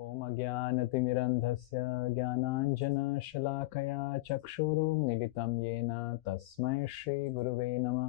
ओम अज्ञानतिमिरन्धस्य ज्ञानाञ्जनशलाकया चक्षुरुन्मीलितं येन तस्मै श्रीगुरुवे नमः।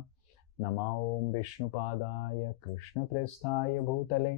नमो ॐ विष्णुपादाय कृष्णप्रेष्ठाय भूतले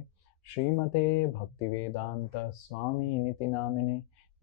श्रीमते भक्तिवेदान्त स्वामिनिति नामिने।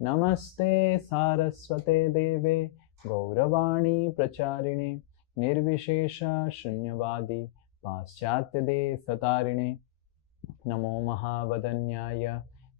नमस्ते सारस्वते देवे गौरवाणी प्रचारिणे निर्विशेष शून्यवादी पाश्चात्यदेशतारिणे। नमो महावदन्याय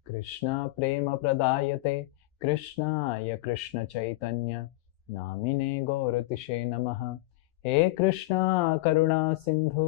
कृष्ण प्रेम प्रदायते कृष्णाय कृष्ण चैतन्य नामिने गौरतिशे नमः। हे कृष्णा करुणा सिंधु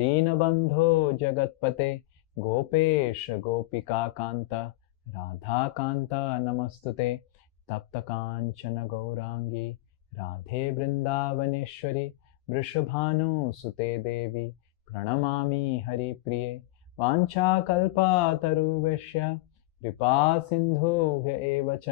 दीनबंधो जगत्पते गोपेश गोपिका कांत राधा कांत नमस्तुते। तप्त कांचन गौरांगी राधे वृंदावनेश्वरी वृषभानुसुते देवी प्रणमामि हरिप्रिये। वाञ्छाकल्पतरुभ्यश्च कृपा सिन्धुभ्य एव च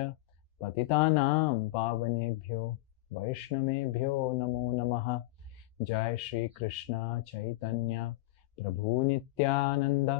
पतितानां पावनेभ्यो वैष्णवेभ्यो नमो नमः। जय श्री कृष्ण चैतन्य प्रभु नित्यानंद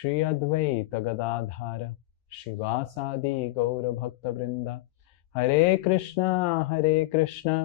श्री अद्वैत गदाधर श्रीवासादि गौर भक्तवृंद। हरे कृष्णा कृष्णा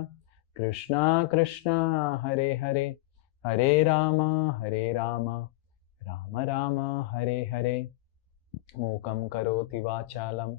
कृष्णा हरे हरे हरे राम राम राम हरे हरे। मूकं करोति वाचालं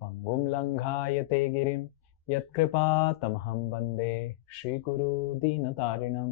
पंगुं लंघायते गिरिं यत्कृपातमहं वन्दे श्रीगुरु दीनतारिणं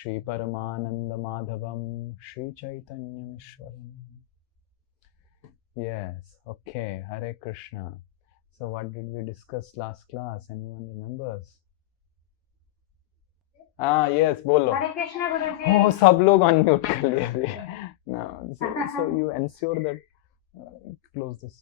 श्रीपरमानन्दमाधवं श्रीचैतन्यमीश्वरम्। Yes, okay, Hare Krishna. So what did we discuss last class? Anyone remembers? Yes, बोलो। हरे कृष्णा गुरुजी। Oh, सब लोग unmute कर लिए अभी। Now, so you ensure that close this.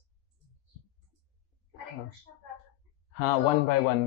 हाँ, one by one.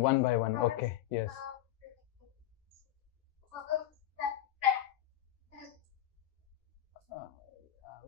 Okay, yes.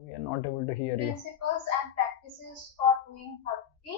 We are not able to hear you. Principles and practices for doing bhakti,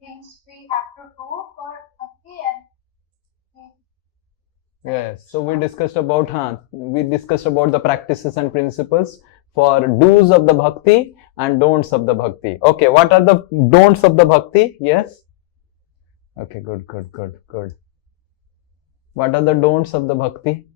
things we have to do for bhakti and. Yes, so we discussed about the practices and principles for do's of the bhakti and don'ts of the bhakti. Okay, what are the don'ts of the bhakti? Yes. Okay, good. What are the don'ts of the bhakti?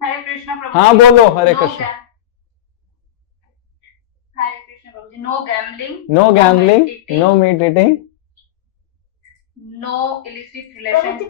Hare Krishna Prabhuji. हाँ बोलो हरे Krishna. Hare Krishna Prabhuji. No gambling. No gambling. No meat eating. No illicit relations.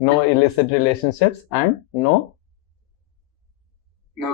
No illicit relationships and no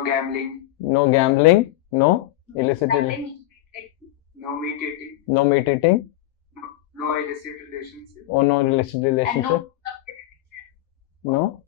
gambling. No gambling. No illicit No meat eating. No meat eating. No illicit relationship. Oh, no illicit relationship. No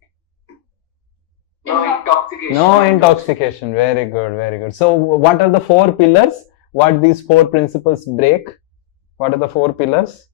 intoxication. No intoxication. Very good. So what are the four pillars? What these four principles break? What are the four pillars?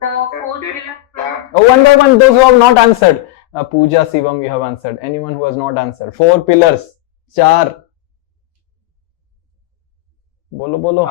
The four pillars. Oh, one by one, those who have not answered. Pooja, Sivam, you have answered. Anyone who has not answered. Four pillars. Char. Bolo.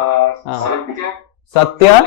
Satya.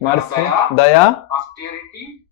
Mercy. Daya. Austerity.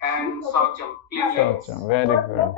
And Saucham. Very good.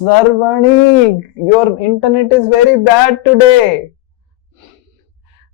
Sarvani, your internet is very bad today.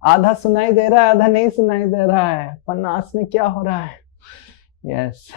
आधा सुनाई दे रहा है, आधा नहीं सुनाई दे रहा है। पन्नास में क्या हो रहा है? Yes.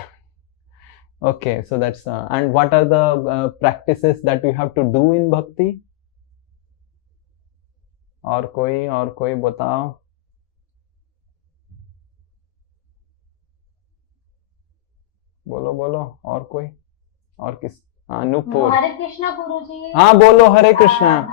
Okay, so that's and what are the practices that you have to do in bhakti? और कोई बताओ। बोलो और कोई और किस? नुपुर। हरे कृष्णा गुरुजी। हाँ बोलो हरे कृष्णा।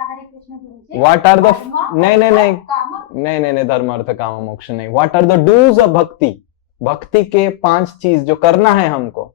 हरे कृष्णा गुरुजी। What are the नहीं धर्म अर्थ काम मोक्ष नहीं। What are the do's of भक्ति? भक्ति के 5 चीज जो करना है हमको।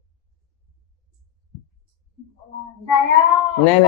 नहीं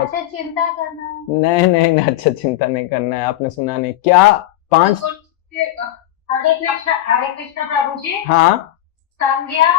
अच्छा चिंता करना। नहीं अच्छा चिंता नहीं करना है। आपने सुना नहीं क्या? 5 हरे कृष्णा प्रभु जी। हाँ। संज्ञा,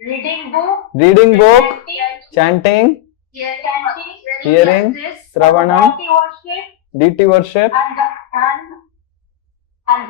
reading book, chanting, hearing, श्रवणम, deity worship, and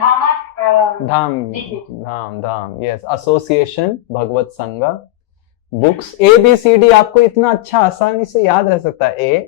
Dham. Yes, association, Bhagavad Sangha, books. A, B, C, D आपको इतना अच्छा आसानी से याद रह सकता है. A,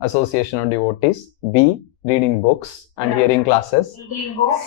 association of devotees. B, reading books and hearing classes.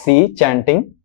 C, chanting.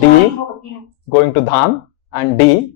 D, going to dham. And D,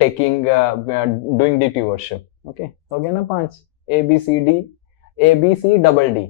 taking doing deity worship. Okay, हो गया ना 5. A, B, C, D, A, B, C, double D.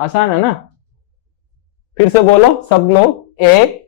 आसान है ना? फिर से बोलो सब लोग. A,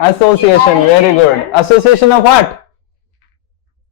association, very good. Association of what?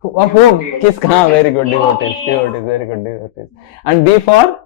Of whom? Kiska? हाँ, very good. Devotees, very good. Devotees. And B for?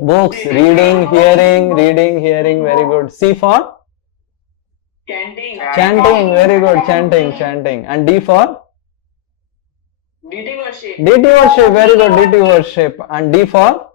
Books. Reading, hearing, very good. C for? Chanting, very good. Chanting. And D for? Deity worship, very good. Deity worship. And D for?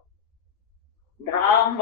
Dham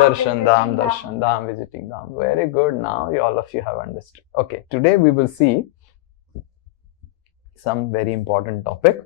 darshan, dham visiting dham. Very good. Now all of you have understood. Okay, today we will see some very important topic.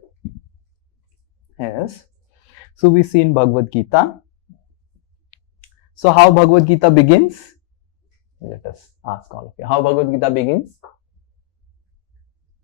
Yes. So we see in Bhagavad Gita. So how Bhagavad Gita begins? Let us ask all of you. How Bhagavad Gita begins?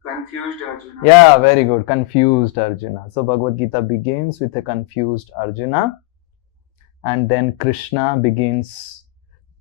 Confused Arjuna. Yeah, very good. Confused Arjuna. So Bhagavad Gita begins with a confused Arjuna. And then Krishna begins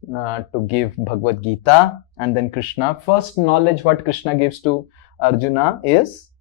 to give Bhagavad Gita. And then Krishna, first knowledge what Krishna gives to Arjuna is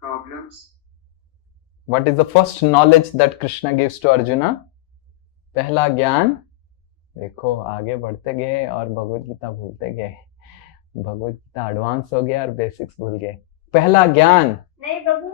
problems. What is the first knowledge that Krishna gives to Arjuna? पहला ज्ञान. देखो आगे बढ़ते गए और भगवद गीता भूलते गए. Bhagavad Gita advance हो गया और बेसिक्स भूल गए. पहला ज्ञान. नहीं प्रभु,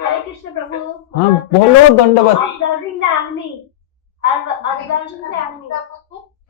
हरे कृष्ण प्रभु. हाँ बोलो दंडवत.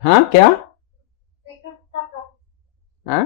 हाँ क्या? हाँ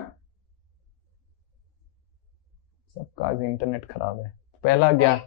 सबका आज इंटरनेट खराब है. पहला ज्ञान.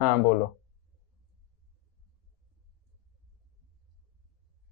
हाँ बोलो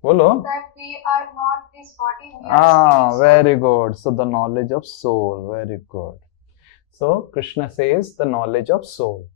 बोलो. That we are not this body, we are spirit. Very good. So the knowledge of soul. Very good. So Krishna says the knowledge of soul.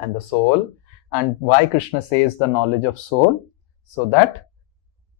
And the soul. And why Krishna says the knowledge of soul? So that,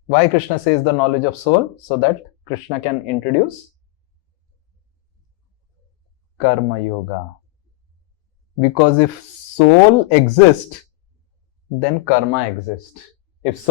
why Krishna says the knowledge of soul? So that Krishna can introduce Karma Yoga. Because if soul exists, then karma exists. If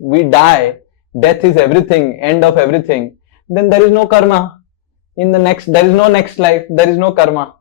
we die, death is everything, end of everything, then there is no karma. There is no next life, there is no karma.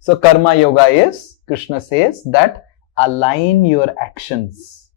So karma yoga is, Krishna says that align your actions.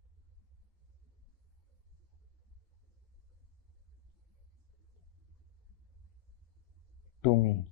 To me.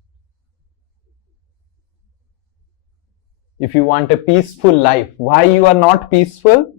If you want a peaceful life, why you are not peaceful?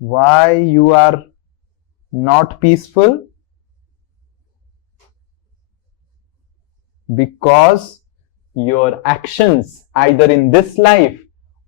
Why you are not peaceful? Because your actions either in this life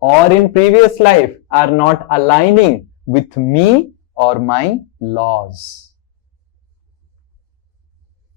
or in previous life are not aligning with me or my laws.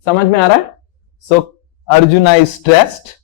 समझ में आ रहा है? So Arjuna is stressed.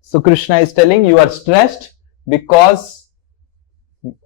So Krishna is telling you are stressed because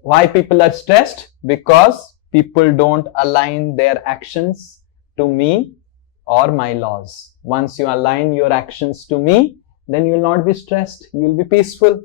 why people are stressed? Because people don't align their actions to me or my laws. Once you align your actions to me, then you will not be stressed. You will be peaceful.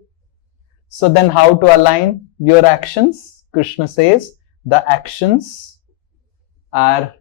So then how to align your actions? Krishna says the actions are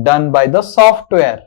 done by the software.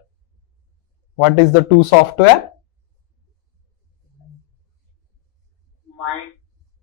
What is the two software?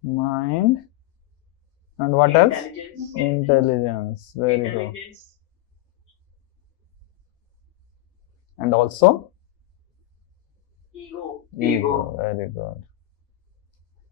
Mind. And what else? Intelligence. Very good. And also? Ego. Very good.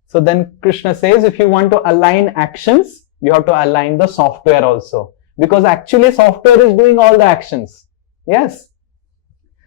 So then Krishna says if you want to align actions, you have to align the software also. Because actually software is doing all the actions. Yes.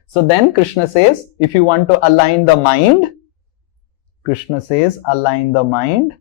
So then Krishna says if you want to align the mind, Krishna says align the mind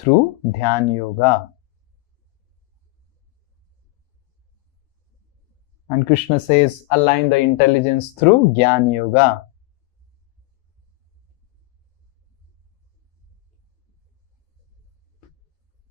through Dhyan Yoga. And Krishna says, align the intelligence through Jnana Yoga.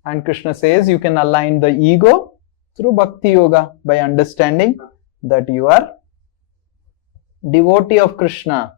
And Krishna says, you can align the ego through Bhakti Yoga by understanding that you are devotee of Krishna.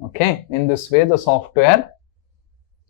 Okay, in this way, the software,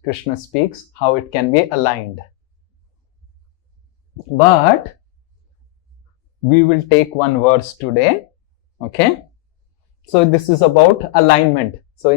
Krishna speaks how it can be aligned. But we will take one verse today. Okay, so this is about alignment. So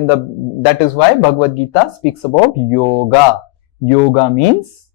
that is why Bhagavad Gita speaks about yoga. Yoga means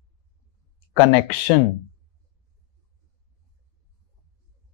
connection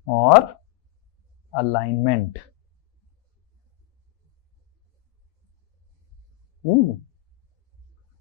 or alignment.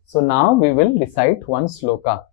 So now we will recite one sloka.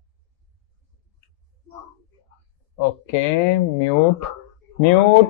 Okay, mute,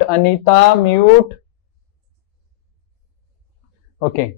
Anita, mute. Okay.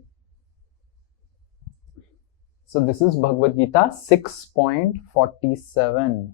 So this is Bhagavad Gita 6.47.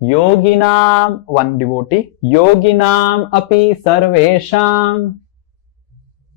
Yoginam, one devotee, Yoginam api sarvesham.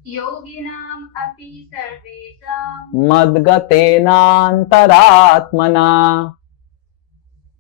Yoginam api sarvesham. Madgatenantaratmana.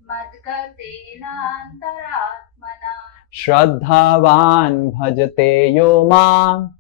Madgatenantaratmana. Shraddhavan bhajate yo mam.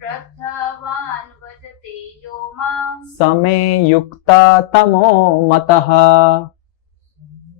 Shraddhavan bhajate yo mam. Same yukta tamo mataha.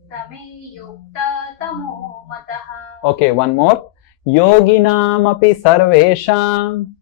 Same yukta tamo mataha. Okay, one more. Yoginam api sarvesham.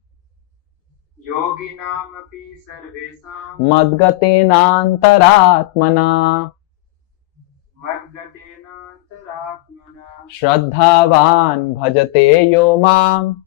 Yoginam api sarvesam. Madgatenantaratmana. Madgatenantaratmana. Shraddhavan bhajate yo mam.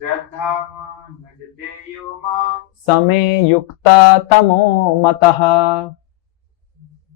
Shraddhavan bhajate yo mam. Same yukta tamo mataha.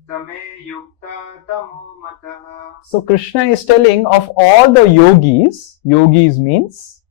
Same yukta tamo mataha. So Krishna is telling of all the yogis. Yogis means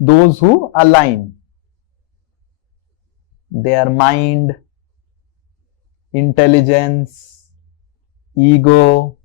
those who align their mind, intelligence, ego,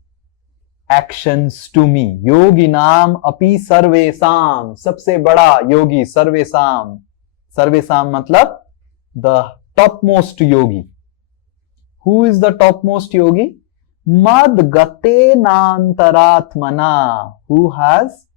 actions to me. Yoginam api sarvesam. Sabse bada yogi sarvesam. Sarvesam matlab the topmost yogi. Who is the topmost yogi? Madgatenantaratmana, who has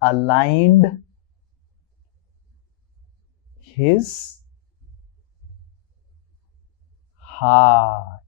aligned his heart.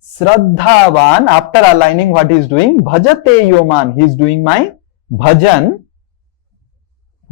Shraddhavan, after aligning what he is doing, bhajate yoman, he is doing my bhajan,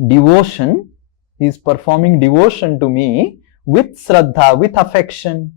devotion. He is performing devotion to me with shraddha, with affection.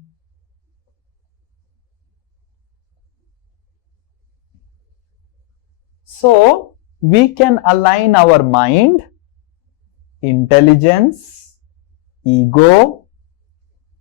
So, we can align our mind, intelligence, ego,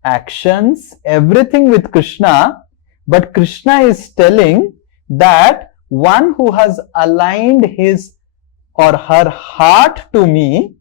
actions, everything with Krishna. But Krishna is telling that one who has aligned his or her heart to me,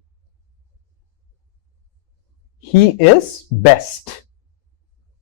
he is best.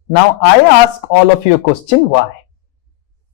Now I ask all of you a question, why?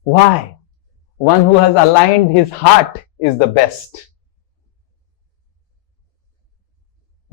Why? One who has aligned his heart is the best.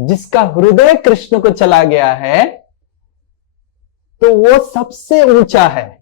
जिसका हृदय कृष्ण को चला गया है, तो वो सबसे ऊंचा है.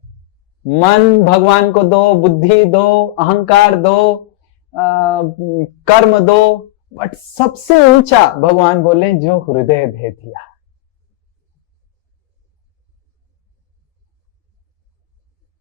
मन भगवान को दो, बुद्धि दो, अहंकार दो, कर्म दो, बट सबसे ऊंचा भगवान बोले जो हृदय दे दिया.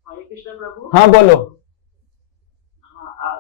हरे कृष्ण प्रभु. हाँ बोलो. हाँ,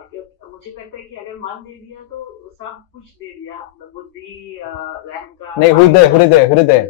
मुझे लगता है कि अगर मन दे दिया तो सब कुछ दे दिया, बुद्धि, अहंकार. नहीं, हृदय हृदय हृदय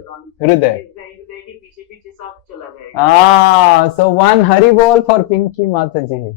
हृदय हृदय के पीछे पीछे सब चला जाएगा. So one Hari Bol for Pinky Mataji.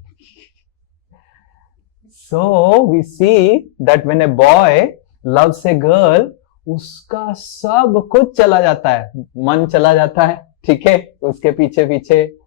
So we see that when a boy loves a girl, उसका सब कुछ चला जाता है, मन चला जाता है, ठीक है, उसके पीछे पीछे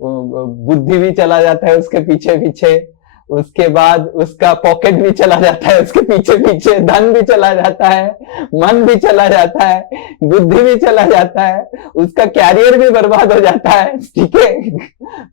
बुद्धि भी चला जाता है उसके पीछे पीछे, उसके बाद उसका पॉकेट भी चला जाता है उसके पीछे पीछे, धन भी चला जाता है, मन भी चला जाता है, बुद्धि भी चला जाता है, उसका कैरियर भी बर्बाद हो जाता है। ठीक है,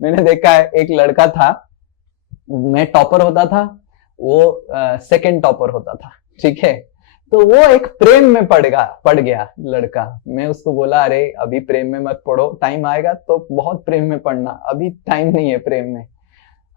मैंने देखा है एक लड़का था, मैं टॉपर होता था, वो सेकंड टॉपर होता था। ठीक है, तो वो एक प्रेम में पड़ गया लड़का। मैं उसको बोला अरे अभी प्रेम में मत पड़ो, टाइम आएगा तो बहुत प्रेम में पड़ना, अभी टाइम नहीं है प्रेम में।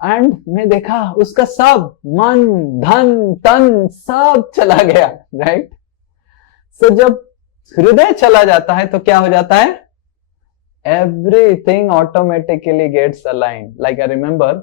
एंड मैं देखा उसका सब मन धन तन सब चला गया, राइट। सो जब हृदय चला जाता है तो क्या हो जाता है, everything automatically gets aligned. Like I remember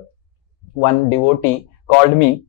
one devotee called me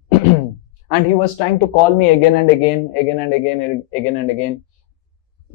and he was trying to call me again and again.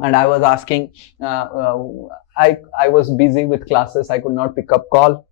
And I was asking, I was busy with classes, I could not pick up call.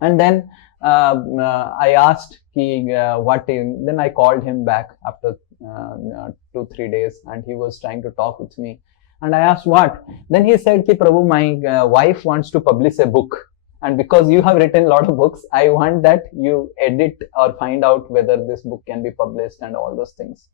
And then I asked then I called him back after 2-3 days, and he was trying to talk with me. And I asked what? Then he said, Ki Prabhu, my wife wants to publish a book. And because you have written a lot of books, I want that you edit or find out whether this book can be published and all those things.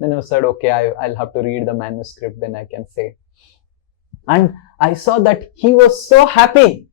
Then I said, okay, I'll have to read the manuscript, then I can say. And I saw that he was so happy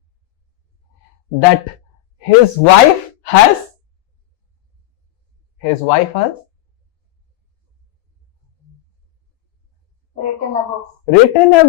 that his wife has written a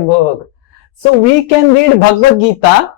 book. So we can read Bhagavad Gita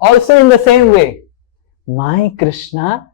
also in the same way. My Krishna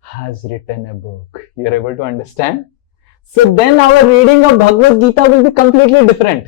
has written a book. You're able to understand? So then our reading of Bhagavad Gita will be completely different.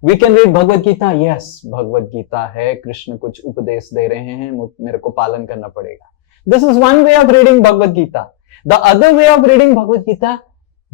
We can read Bhagavad Gita. Yes, Bhagavad Gita है, कृष्ण कुछ उपदेश दे रहे हैं, मेरे को पालन करना पड़ेगा. This is one way of reading Bhagavad Gita. The other way of reading Bhagavad Gita,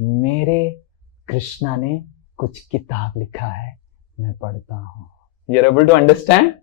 मेरे कृष्णा ने कुछ किताब लिखा है, मैं पढ़ता हूँ. You're able to understand?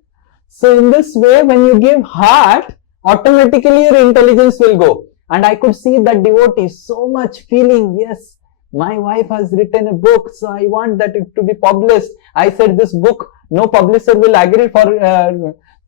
So in this way, when you give heart, automatically your intelligence will go. And I could see that devotee so much feeling, yes, my wife has written a book, so I want that it to be published. I said, this book, no publisher will agree for,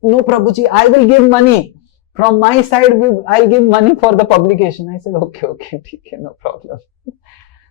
no Prabhuji, I will give money. From my side, I'll give money for the publication. I said, okay, no problem.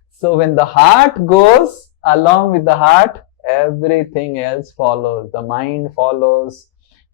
So when the heart goes along with the heart, everything else follows. The mind follows,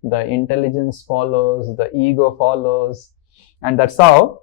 the intelligence follows, the ego follows. And that's how,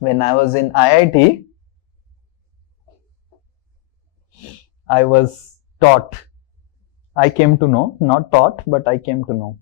when I was in IIT, I was taught, I came to know, not taught, but I came to know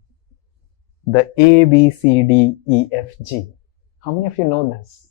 the A, B, C, D, E, F, G. How many of you know this?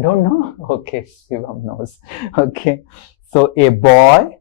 Don't know? Okay, Shivam knows. Okay, so a boy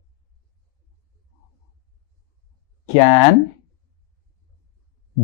can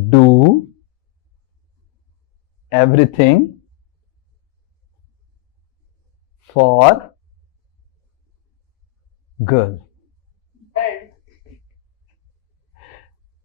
do everything for girl.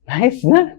Nice, na?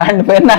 And when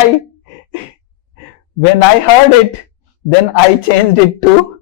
I heard it, then I changed it to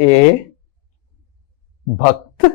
a bhakt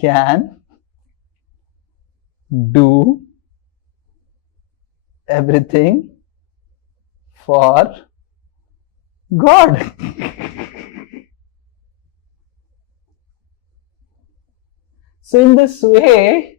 can do everything for God. So in this way,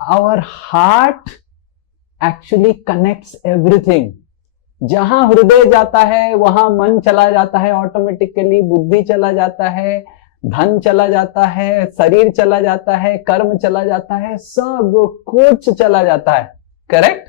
our heart actually connects everything. जहां हृदय जाता है वहां मन चला जाता है, automatically बुद्धि चला जाता है, धन चला जाता है, शरीर चला जाता है, कर्म चला जाता है, सब कुछ चला जाता है. Correct?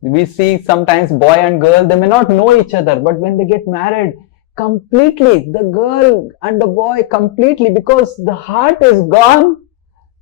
We see sometimes boy and girl, they may not know each other, but when they get married, completely, the girl and the boy completely, because the heart is gone,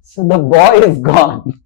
so the boy is gone.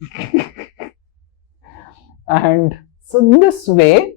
And so in this way,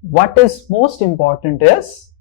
what is most important is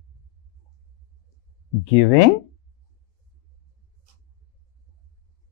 giving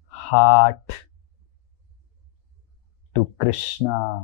heart to Krishna,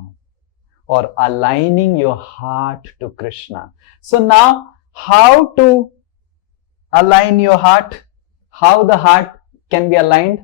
or aligning your heart to Krishna. So now, how to align your heart. How the heart can be aligned?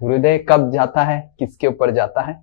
हृदय कब जाता है, किसके ऊपर जाता है?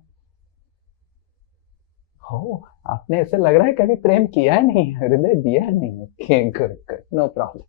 हो, आपने ऐसे लग रहा है कभी प्रेम किया है नहीं, हृदय दिया है नहीं. Okay, good good, no problem.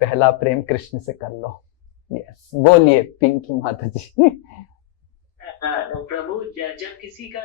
पहला प्रेम कृष्ण से कर लो. यस, बोलिए पिंकी माता जी. प्रभु, जब किसी का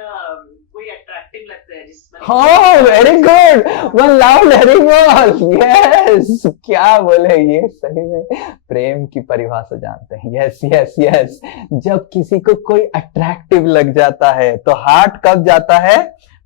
कोई अट्रैक्टिव लगता है जिसमें हाँ, very good, one loud very good. Yes, क्या बोले ये, सही में प्रेम की परिभाषा जानते हैं. Yes yes yes. जब किसी को कोई अट्रैक्टिव लग जाता है तो हार्ट कब जाता है?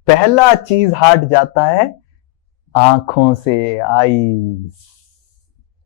पहला चीज हार्ट जाता है आंखों से, आईज.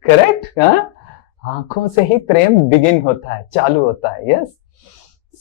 करेक्ट. आंखों से ही प्रेम बिगिन होता है, चालू होता है. Yes.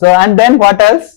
So and then what else?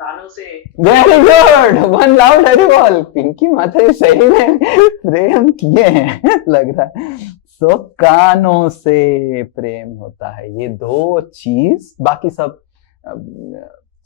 कानों से. Very good. One loud very well. Pinky माता जी सही में प्रेम किए हैं लग रहा है. So कानों से प्रेम होता है. ये दो चीज, बाकी सब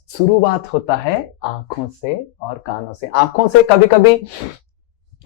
शुरुआत होता है आंखों से और कानों से. आंखों से कभी कभी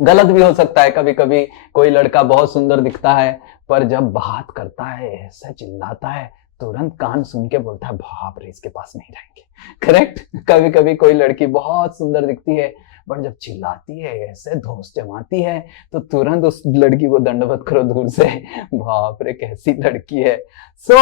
गलत भी हो सकता है. कभी कभी कोई लड़का बहुत सुंदर दिखता है पर जब बात करता है ऐसा चिल्लाता है, तुरंत कान सुन के बोलता है बाप रे, इसके पास नहीं रहेंगे. करेक्ट. कभी कभी कोई लड़की बहुत सुंदर दिखती है पर जब चिल्लाती है, ऐसे धौंस जमाती है, तो तुरंत उस लड़की को दंडवत करो दूर से, बाप रे कैसी लड़की है. सो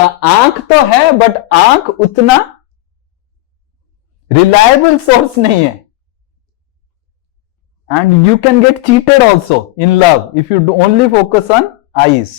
आंख तो है बट आंख उतना रिलायबल सोर्स नहीं है. And you can get cheated also in love if you only focus on eyes.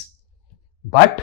But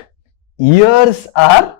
ears are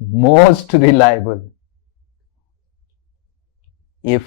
most reliable. If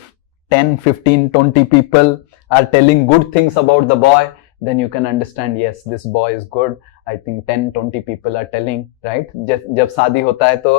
10, 15, 20 people are telling good things about the boy, then you can understand, yes, this boy is good. I think 10, 20 people are telling, right? जब शादी होता है तो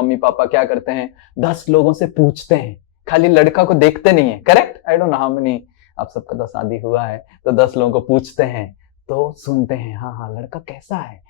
mummy papa क्या करते हैं, 10 लोगों से पूछते हैं, खाली लड़का को देखते नहीं है. Correct. I don't know how many आप सबका तो शादी हुआ है, तो 10 लोगों को पूछते हैं तो सुनते हैं, हाँ हाँ लड़का कैसा है,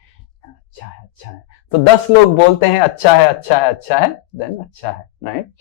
अच्छा है अच्छा है. तो 10 लोग बोलते हैं अच्छा है अच्छा है अच्छा है, देन अच्छा है. Right.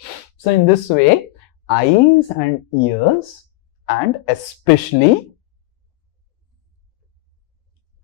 So in this way eyes and ears and especially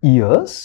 ears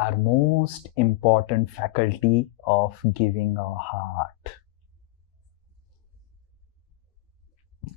are most important faculty of giving our heart.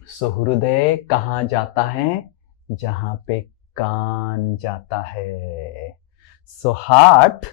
So हृदय कहाँ जाता है? जहां पे कान जाता है. So heart,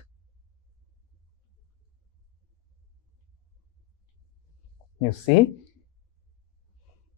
you see,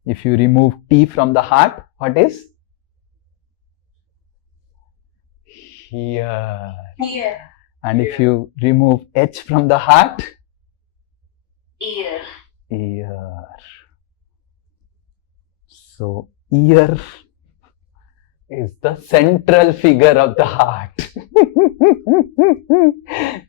if you remove T from the heart, what is? Here. Here. And if you remove H from the heart? Ear. Ear. So ear is the central figure of the heart.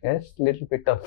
Yes, little bit of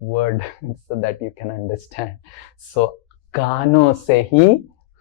word so that you can understand. So कानों से ही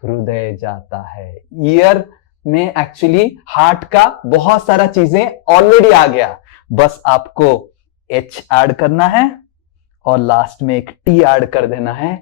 हृदय जाता है. Year में actually heart का बहुत सारा चीजें ऑलरेडी आ गया, बस आपको H ऐड करना है और लास्ट में एक T ऐड कर देना है,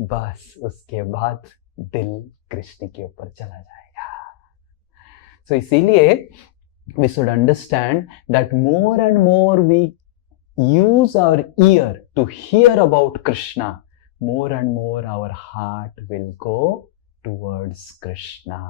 बस उसके बाद दिल कृष्ण के ऊपर चला जाएगा. सो इसीलिए we should understand that more and more we use our ear to hear about Krishna, more and more our heart will go towards Krishna.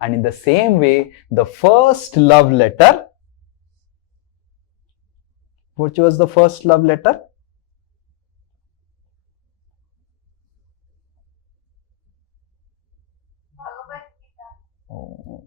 And in the same way, the first love letter, which was the first love letter? Bhagavad Gita. Oh,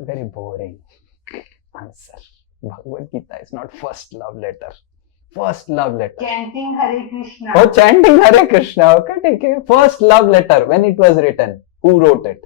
very boring answer. Bhagavad Gita is not first love letter. First love letter. Chanting Hare Krishna. Oh, chanting Hare Krishna. Okay, take it. First love letter, when it was written, who wrote it?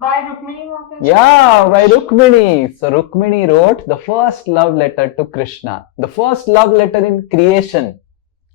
By Rukmini Mata. Yeah, by Rukmini. So Rukmini wrote the first love letter to Krishna. The first love letter in creation,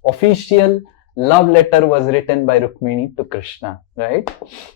official love letter was written by Rukmini to Krishna, right?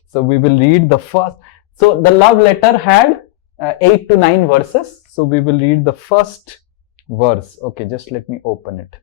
So we will read the first. So the love letter had 8 to 9 verses. So we will read the first verse. Okay, just let me open it.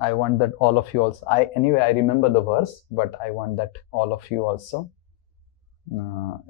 I want that all of you also, I remember the verse, but I want that all of you also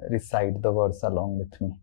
recite the verse along with me.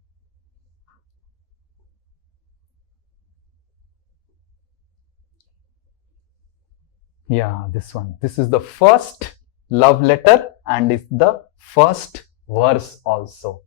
Yeah, this one. This is the first love letter and it's the first verse also.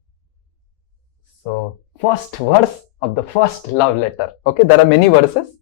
So, first verse of the first love letter. Okay, there are many verses.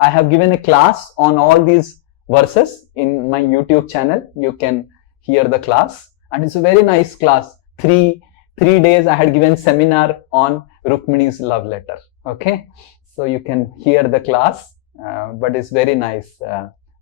I have given a class on all these verses in my YouTube channel. You can hear the class and it's a very nice class. Three days I had given seminar on Rukmini's love letter. Okay, so you can hear the class, but it's very nice.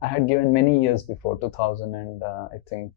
I had given many years before, 2000 and I think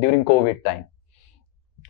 during COVID time.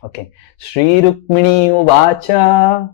Okay, Sri Rukmini Uvacha.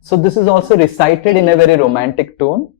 So this is also recited in a very romantic tone.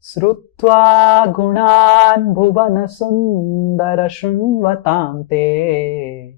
Srutva gunan bhuvana sundara shunvatam te.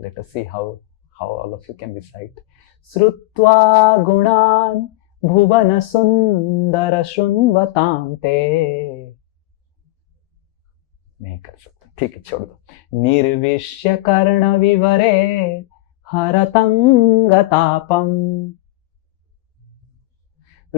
Let us see how all of you can recite. Srutva gunan bhuvana sundara shunvatam te. नहीं कर सकता, ठीक है, छोड़ दो. निर्विश्य कर्ण विवरे हरतंगतापम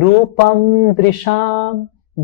रूपम दृशाम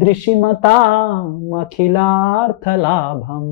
दृशिमताम अखिलार्थलाभम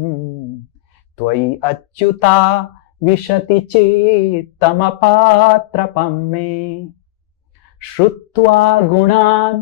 त्वयि अच्युता विशति चित्तमपात्रपम मे श्रुत्वा गुणान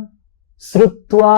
श्रुत्वा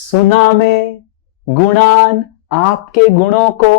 सुना में गुणान आपके गुणों को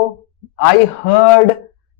I heard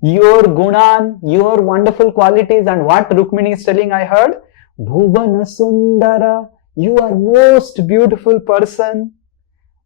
your gunan, your wonderful qualities, and what Rukmini is telling I heard? Bhuvana Sundara, you are most beautiful person,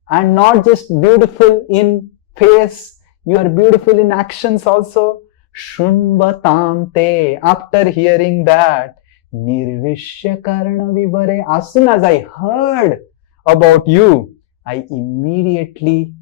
and not just beautiful in face, you are beautiful in actions also. Shunvatam te, after hearing that, Nirvishya Karna Vivare, as soon as I heard about you, I immediately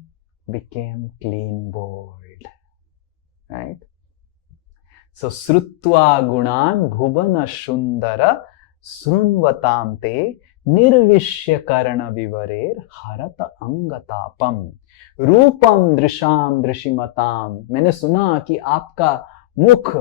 became clean boiled. Right? So, Srutva Gunan Bhuvana Shundara Srunvatam te Nirvishya Karana Vivarer Harata Angatapam Rupam Drisham Drishimatam. मैंने सुना कि आपका मुख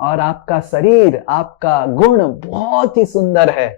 और आपका शरीर, आपका गुण बहुत ही सुंदर है,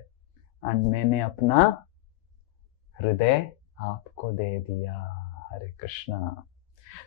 and मैंने अपना हृदय आपको दे दिया. Hare Krishna.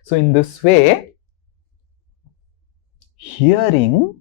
So in this way, hearing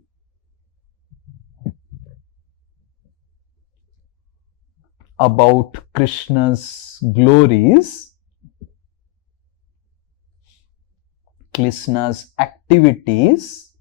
about Krishna's glories, Krishna's activities,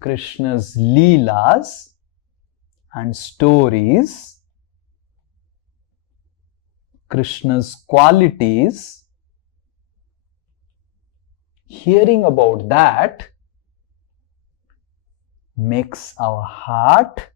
Krishna's leelas and stories, Krishna's qualities, hearing about that makes our heart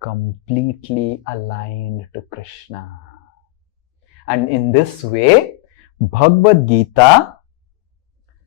completely aligned to Krishna. And in this way, Bhagavad Gita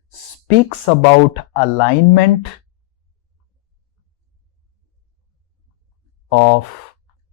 speaks about alignment of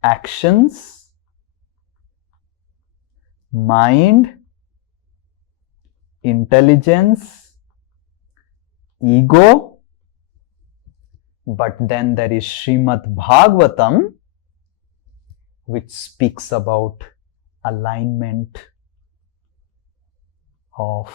actions, mind, intelligence, ego, but then there is Srimad Bhagavatam, which speaks about alignment of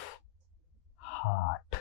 heart.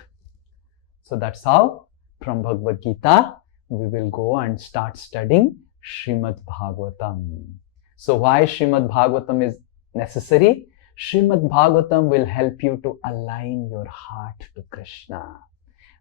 So that's how from Bhagavad Gita we will go and start studying Srimad Bhagavatam. So why Srimad Bhagavatam is necessary? Srimad Bhagavatam will help you to align your heart to Krishna.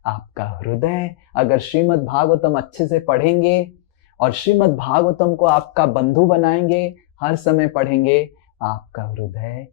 आपका हृदय अगर श्रीमद् भागवतम अच्छे से पढ़ेंगे और श्रीमद् भागवतम को आपका बंधु बनाएंगे, हर समय पढ़ेंगे, आपका हृदय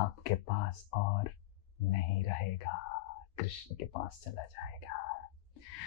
आपके पास और नहीं रहेगा, कृष्ण के पास चला जाएगा.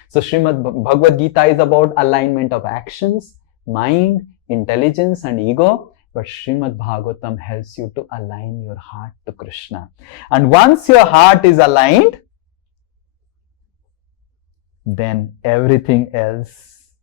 So Srimad Bhagavad Gita is about alignment of actions, mind, intelligence and ego. But Srimad Bhagavatam helps you to align your heart to Krishna. And once your heart is aligned, then everything else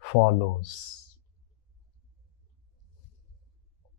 follows.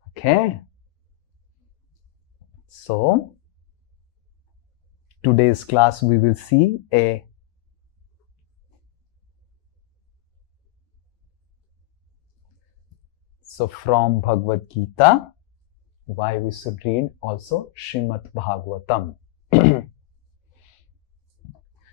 Okay. So, today's class we will see from Bhagavad Gita, why we should read also Srimad Bhagavatam.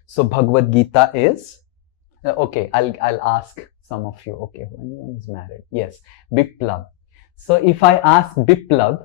So Bhagavad Gita is, okay, I'll ask some of you, okay, anyone is married? Yes, Biplav. So if I ask Biplav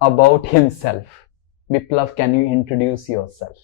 about himself, Biplav, can you introduce yourself?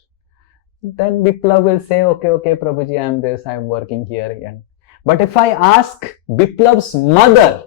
Then Biplav will say, okay, Prabhuji, I am this, I am working here again. But if I ask Biplav's mother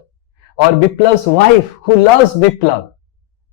or Biplav's wife who loves Biplav,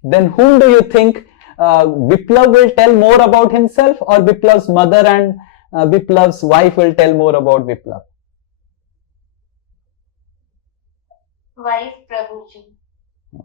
then whom do you think Biplav will tell more about himself, or Biplav's mother and Biplav's wife will tell more about Biplav? Wife, Prabhuji.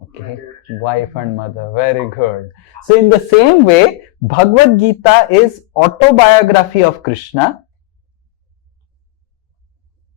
Okay, wife and mother, very good. So in the same way, Bhagavad Gita is autobiography of Krishna.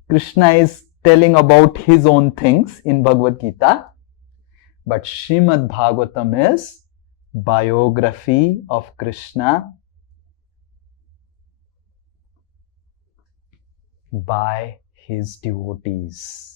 Krishna is telling about his own things in Bhagavad Gita, but Srimad Bhagavatam is biography of Krishna by his devotees.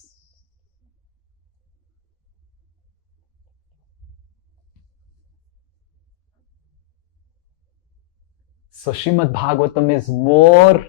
So Srimad Bhagavatam is more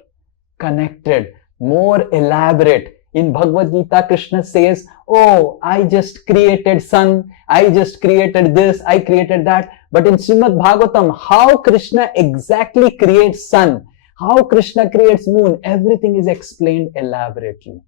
connected, more elaborate. In Bhagavad Gita, Krishna says, oh, I just created sun, I just created this, I created that. But in Srimad Bhagavatam, how Krishna exactly creates sun, how Krishna creates moon, everything is explained elaborately.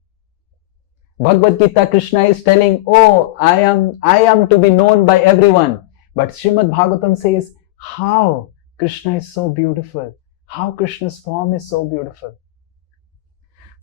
Bhagavad Gita, Krishna is telling, oh, I am to be known by everyone. But Srimad Bhagavatam says, how Krishna is so beautiful, how Krishna's form is so beautiful.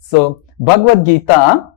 So, Bhagavad Gita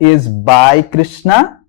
is by Krishna,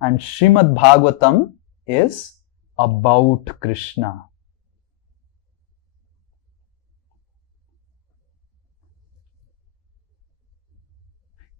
and Srimad Bhagavatam is about Krishna.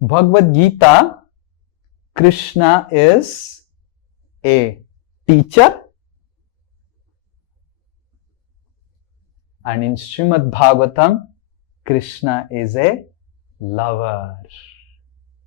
Bhagavad Gita, Krishna is a teacher, and in Srimad Bhagavatam, Krishna is a lover.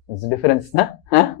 There's a difference, na? Huh?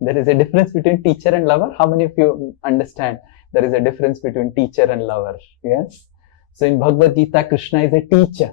There is a difference between teacher and lover. How many of you understand there is a difference between teacher and lover? Yes? So in Bhagavad Gita, Krishna is a teacher.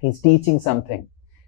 He's teaching something.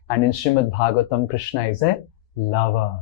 And in Srimad Bhagavatam, Krishna is a lover.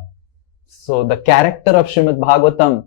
So the character of Srimad Bhagavatam,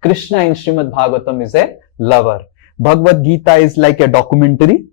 Krishna in Srimad Bhagavatam is a lover. Bhagavad Gita is like a documentary.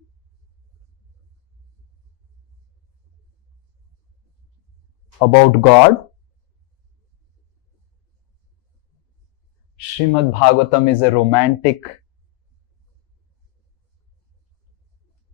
About God. Srimad Bhagavatam is a romantic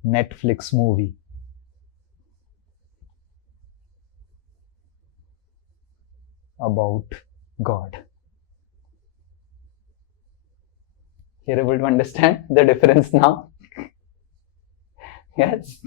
Netflix movie. About God. You're able to understand the difference now? Yes?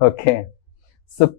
Okay. So,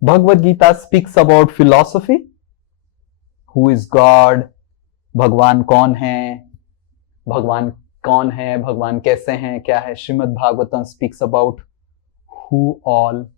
Bhagavad Gita speaks about philosophy. Who is God? Bhagwan kaun hai? Bhagwan kaun hai? Bhagwan kaise hain? Kya hai? Srimad Bhagavatam speaks about who all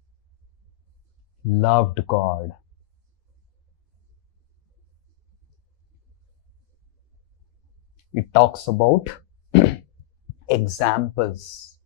loved God. It talks about examples.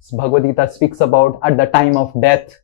So Bhagavad Gita speaks about at the time of death,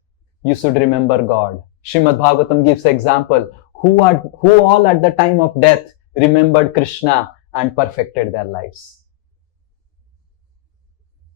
you should remember God. Srimad Bhagavatam gives example. Who all at the time of death remembered Krishna and perfected their lives.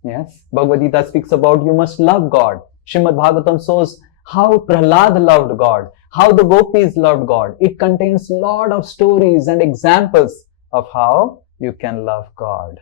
Yes. Bhagavad Gita speaks about you must love God. Srimad Bhagavatam shows how Prahlad loved God, how the gopis loved God. It contains a lot of stories and examples of how you can love God.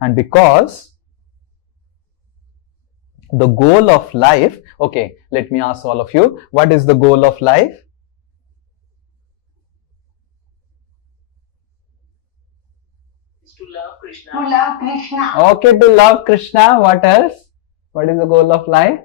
And because The goal of life, okay, let me ask all of you, what is the goal of life? Is to love Krishna. To love Krishna. Okay, to love Krishna. What else? What is the goal of life?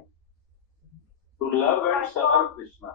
To love and serve Krishna.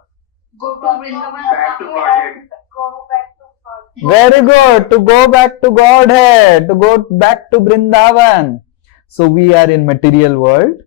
Go to Vrindavan. Back to Godhead. Go back to God. Very good. To go back to Godhead, to go back to Vrindavan. So we are in material world.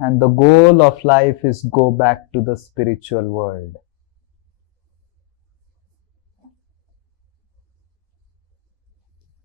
And the goal of life is go back to the spiritual world.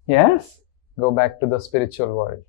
Yes? Go back to the spiritual world.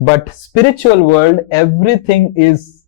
But spiritual world, everything is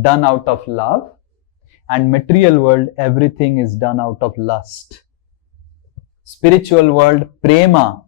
done out of love. And material world, everything is done out of lust. Spiritual world, prema,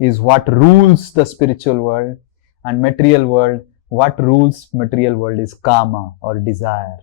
is what rules the spiritual world. And material world, what rules material world is kama or desire.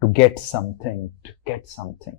To get something, to get something.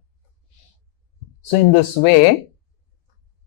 So in this way,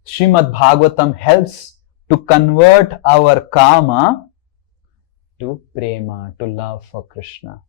Srimad Bhagavatam helps to convert our kama to prema, to love for Krishna.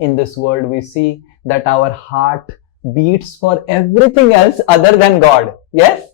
In this world, we see that our heart beats for everything else other than God. Yes?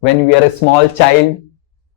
When we are a small child,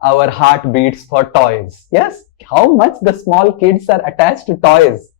our heart beats for toys. Yes? How much the small kids are attached to toys.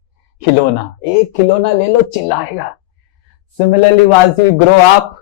Khilona. Ek khilona le lo, chillaega. Similarly, as we grow up,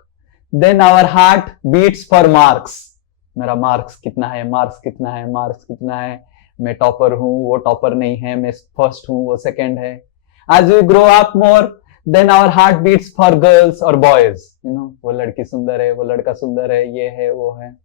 then our heart beats for marks. मेरा marks कितना है, marks कितना है, marks कितना है, मैं topper हूँ, वो topper नहीं है, मैं first हूँ, वो second है. As we grow up more, then our heart beats for girls or boys. You know, वो लड़की सुंदर है, वो लड़का सुंदर है, ये है, वो है.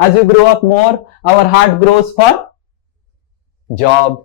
As we grow up more, our heart grows for job,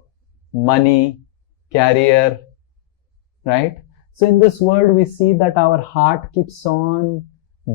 money, career, right? So in this world, we see that our heart keeps on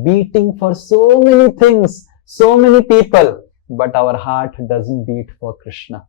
beating for so many things, so many people, but our heart doesn't beat for Krishna.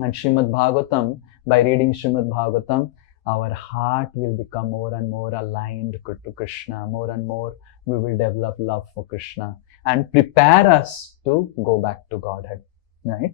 And Srimad Bhagavatam, by reading Srimad Bhagavatam, our heart will become more and more aligned to Krishna. More and more we will develop love for Krishna and prepare us to go back to Godhead, right?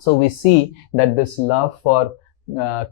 So we see that this love for Lord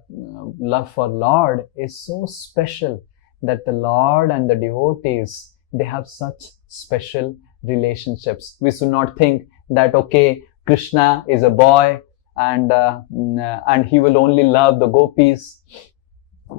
is so special that the Lord and the devotees, they have such special relationships. We should not think that, okay, Krishna is a boy and he will only love the gopis.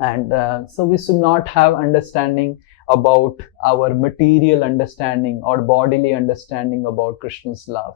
And so we should not have understanding about our material understanding or bodily understanding about Krishna's love.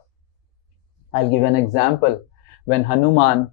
I'll give an example. When Hanuman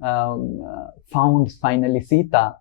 found finally Sita,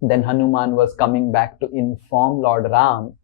then Hanuman was coming back to inform Lord Ram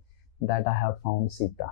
that I have found Sita.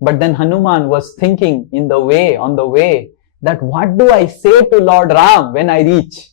But then Hanuman was thinking on the way, that what do I say to Lord Ram when I reach?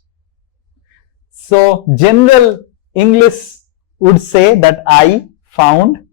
So general English would say that I found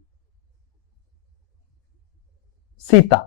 Sita.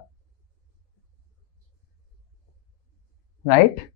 Right?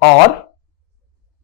Or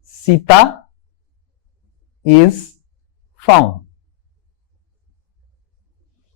Sita is found.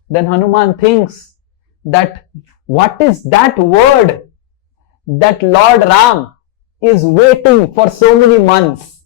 Then Hanuman thinks that what is that word that Lord Ram is waiting for so many months?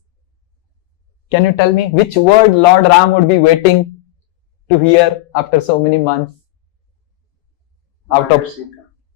Can you tell me which word Lord Ram would be waiting to hear after so many months? Out of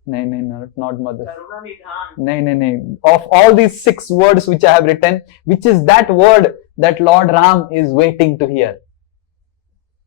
no, not mother. No. Of all these 6 words which I have written, which is that word that Lord Ram is waiting to hear?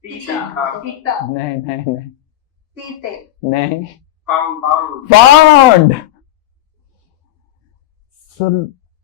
Sita. No. Sita. No. Found. Found.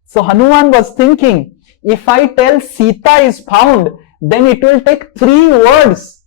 So Hanuman was thinking, if I tell Sita is found, then it will take 3 words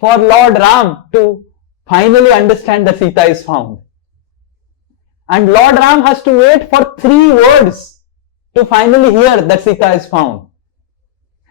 for Lord Ram to finally understand that Sita is found. And Lord Ram has to wait for 3 words to finally hear that Sita is found.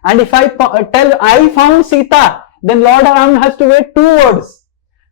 And if I tell I found Sita, then Lord Ram has to wait 2 words.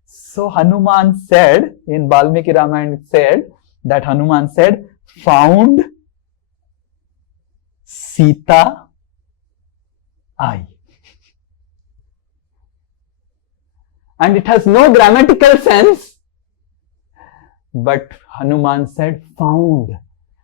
So Hanuman said, in Valmiki Ramayana it said, that Hanuman said, found Sita I. and it has no grammatical sense. But Hanuman said, found.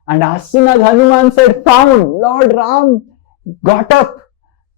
And as soon as Hanuman said, found, Lord Ram got up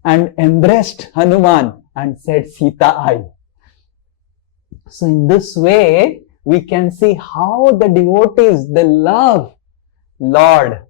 and embraced Hanuman and said, Sita, I. So in this way, we can see how the devotees, they love Lord,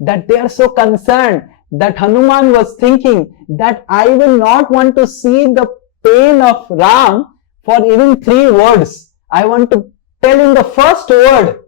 that they are so concerned, that Hanuman was thinking that I will not want to see the pain of Ram for even 3 words. I want to tell in the first word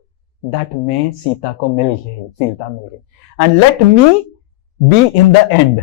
that मैं सीता को मिल गई, सीता मिल गई, and let me be in the end.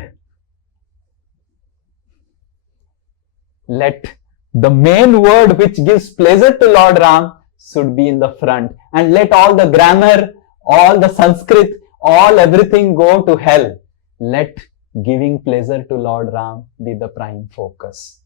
Let the main word which gives pleasure to Lord Ram should be in the front, and let all the grammar, all the Sanskrit, everything go to hell. Let giving pleasure to Lord Ram be the prime focus.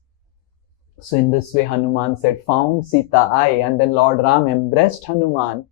So in this way, Hanuman said, found Sita I, and then Lord Ram embraced Hanuman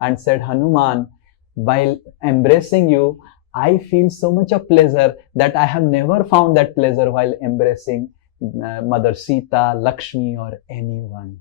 and said, Hanuman, while embracing you, I feel so much of pleasure that I have never found that pleasure while embracing Mother Sita, Lakshmi, or anyone.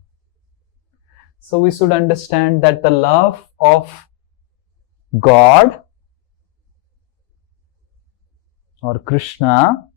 So we should understand that the love of God or Krishna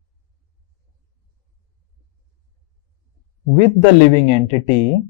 with the living entity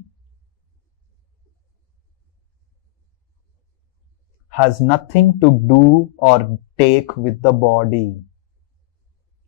has nothing to do or take with the body.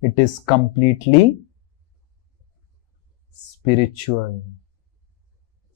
It is completely spiritual.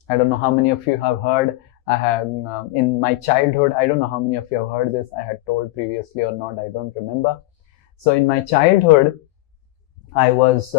I don't know how many of you have heard. I have in my childhood, I don't know how many of you have heard this. I had told previously or not, I don't remember. So in my childhood, I was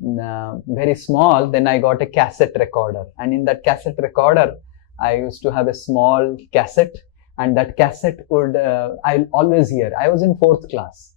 very small. Then I got a cassette recorder, and in that cassette recorder, I used to have a small cassette, and that cassette would I always hear. I was in 4th class,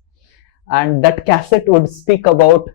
and that cassette would speak about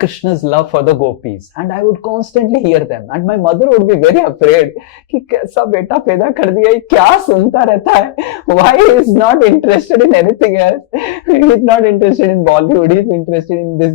Krishna's love for the gopis, and I would constantly hear them, and my mother would be very afraid कि कैसा बेटा पैदा कर दिया, ये क्या सुनता रहता है? Why he is not interested in anything else? He is not interested in Bollywood. He is interested in this.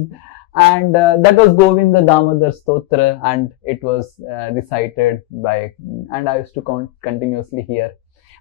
And that was Govinda Damodar Stotra, and it was recited by, and I used to continuously hear.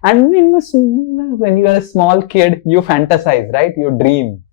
And when you are a small kid, you fantasize, right? You dream.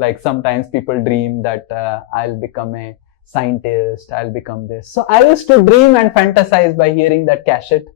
Like sometimes people dream that I'll become a scientist, I'll become this. So I used to dream and fantasize by hearing that cassette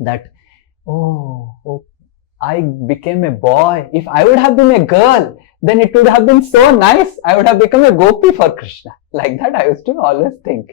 that, oh, I became a boy. If I would have been a girl, then it would have been so nice. I would have become a gopi for Krishna. Like that I used to always think.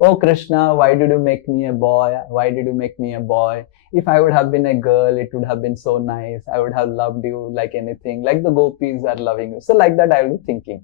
Oh Krishna, why did you make me a boy? Why did you make me a boy? If I would have been a girl, it would have been so nice. I would have loved you like anything, like the gopis are loving you. So like that I would be thinking.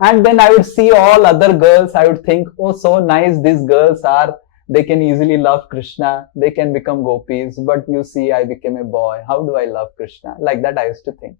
And then I would see all other girls. I would think, oh, so nice these girls are. They can easily love Krishna. They can become gopis. But you see, I became a boy. How do I love Krishna? Like that I used to think.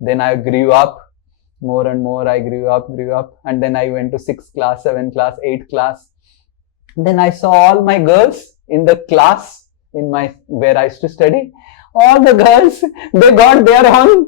Then I grew up. More and more I grew up. And then I went to 6th class, 7th class, 8th class. Then I saw all my girls in the class where I used to study. All the girls, they got their own,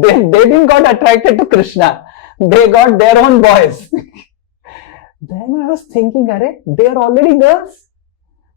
they didn't got attracted to Krishna. They got their own boys. Then I was thinking, they are already girls.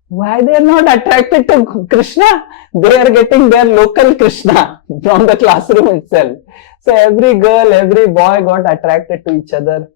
Why they are not attracted to Krishna? They are getting their local Krishna from the classroom itself. So every girl, every boy got attracted to each other.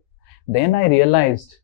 Then I realized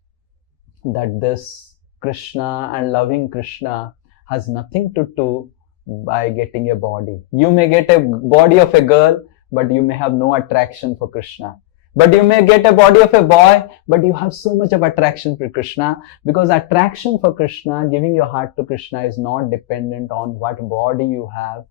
that this Krishna and loving Krishna has nothing to do by getting a body. You may get a body of a girl, but you may have no attraction for Krishna. But you may get a body of a boy, but you have so much of attraction for Krishna, because attraction for Krishna, giving your heart to Krishna, is not dependent on what body you have.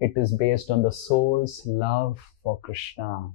It is based on the soul's love for Krishna.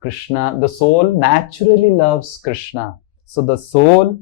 Krishna, the soul naturally loves Krishna. So the soul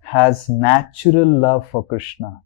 has natural love for Krishna.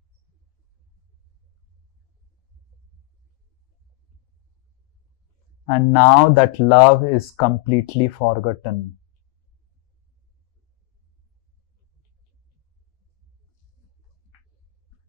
And now that love is completely forgotten.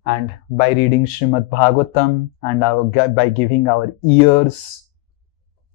And by reading Srimad Bhagavatam and by giving our ears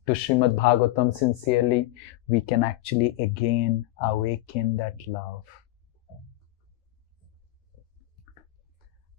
to Srimad Bhagavatam sincerely, we can actually again awaken that love.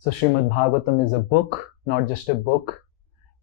So Srimad Bhagavatam is a book, not just a book.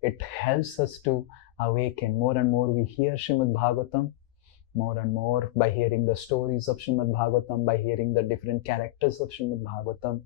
It helps us to awaken. More and more we hear Srimad Bhagavatam, more and more by hearing the stories of Srimad Bhagavatam, by hearing the different characters of Srimad Bhagavatam,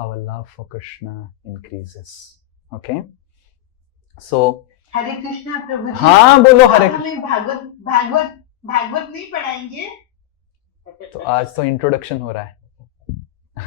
our love for Krishna increases. Okay? So, हरे कृष्णा प्रभु जी। हाँ बोलो हरे आज हमें भागवत नहीं पढ़ाएंगे? तो आज तो introduction हो रहा है.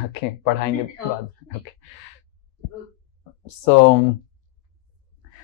ओके, पढ़ाएंगे बाद. Okay. So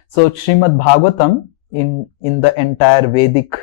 Srimad Bhagavatam in the entire Vedic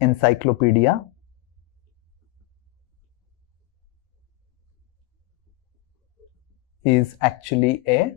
encyclopedia is actually a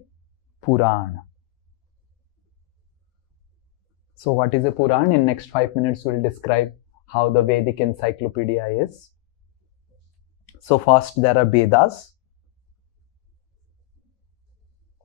Purana. So what is a Purana? In next 5 minutes we'll describe how the Vedic encyclopedia is. So first there are Vedas.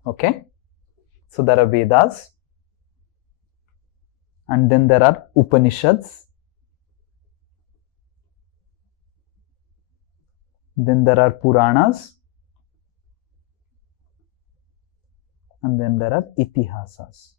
Okay. So there are Vedas. And then there are Upanishads. Then there are Puranas. And then there are Itihasas.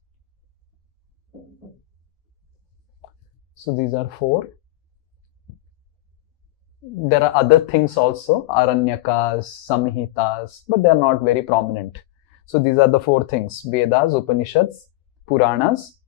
So these are 4. There are other things also, Aranyakas, Samhitas, but they are not very prominent. So these are the 4 things: Vedas, Upanishads, Puranas,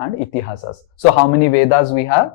and Itihasas. So how many Vedas we have?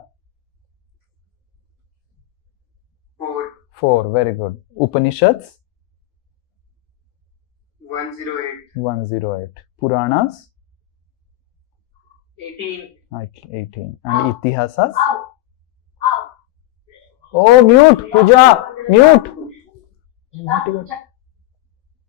4. Very good. Upanishads? 108. Puranas? 18. 18. And Itihasas? Oh, mute, Puja, mute.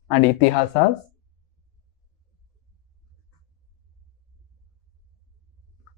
And Itihasas?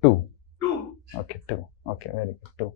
2. Okay, 2. Okay, very good. 2.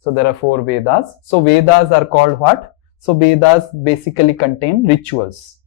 So there are 4 Vedas. So Vedas are called what? So Vedas basically contain rituals.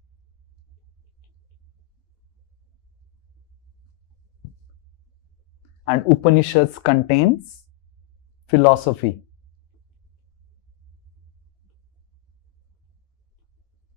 And Upanishads contains philosophy.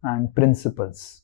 And principles.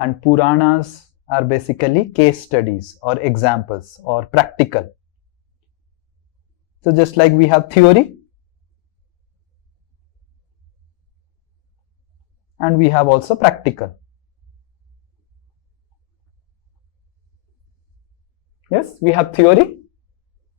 And Puranas are basically case studies or examples or practical. So just like we have theory and we have also practical. Yes, we have theory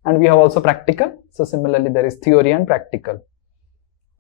and we have also practical. So similarly there is theory and practical.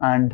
And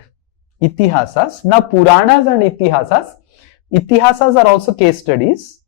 Itihasas. Now Puranas and Itihasas are also case studies.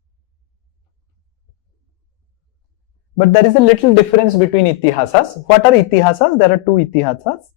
But there is a little difference between Itihasas. What are Itihasas? There are 2 Itihasas.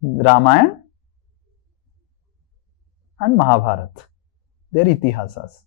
Ramayana and Mahabharata. They are Itihasas.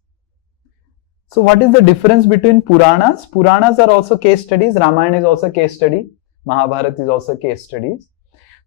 So what is the difference between Puranas? Puranas are also case studies. Ramayana is also case study. Mahabharata is also case studies.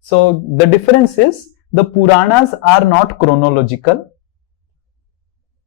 So the difference is the Puranas are not chronological.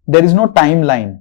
There is no timeline.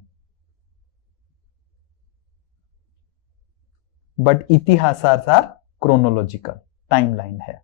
But Itihasas are chronological. Timeline hai.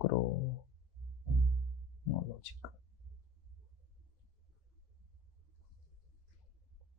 Chronological.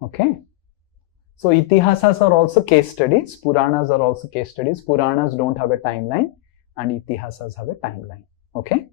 Okay. So Itihasas are also case studies. Puranas are also case studies. Puranas don't have a timeline and Itihasas have a timeline. Okay.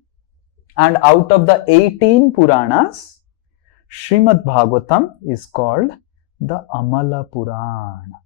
And out of the 18 Puranas, Srimad Bhagavatam is called the Amala Purana.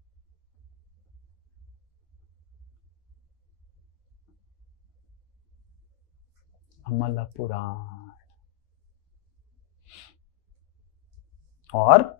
Amala Purana. Or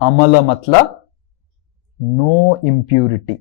Amala matlab no impurity.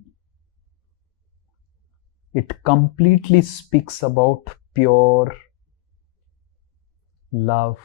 It completely speaks about pure love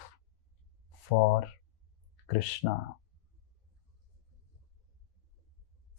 for Krishna.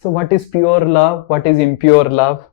So what is pure love? What is impure love?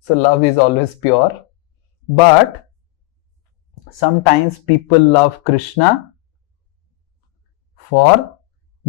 So love is always pure, but sometimes people love Krishna for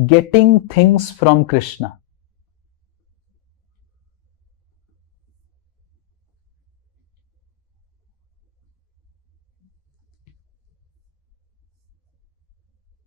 getting things from Krishna.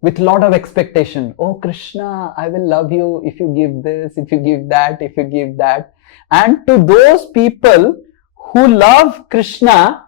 with lot of expectation. Oh Krishna, I will love you if you give this, if you give that, if you give that. And to those people who love Krishna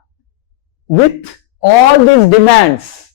with all these demands,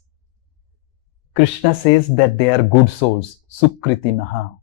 Krishna says that they are good souls. Sukritinaha.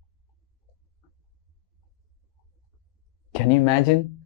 Can you imagine?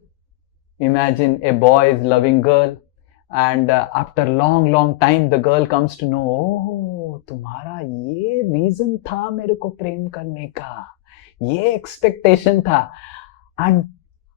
Imagine a boy is loving girl, and after long time the girl comes to know, oh, तुम्हारा ये reason था मेरे को प्रेम करने का, ये expectation था. And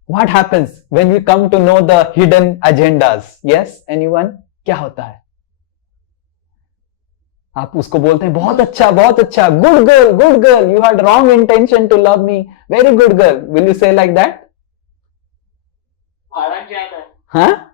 what happens when we come to know the hidden agendas? Yes, anyone? क्या होता है? आप उसको बोलते हैं बहुत अच्छा, good girl, you had wrong intention to love me, very good girl. Will you say like that? Bharat ज्यादा है. हाँ?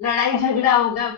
लड़ाई झगड़ा होगा,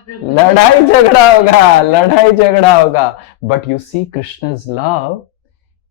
लड़ाई झगड़ा होगा. But you see Krishna's love,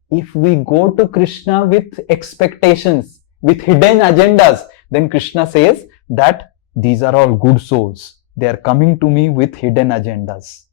if we go to Krishna with expectations, with hidden agendas, then Krishna says that these are all good souls. They are coming to me with hidden agendas.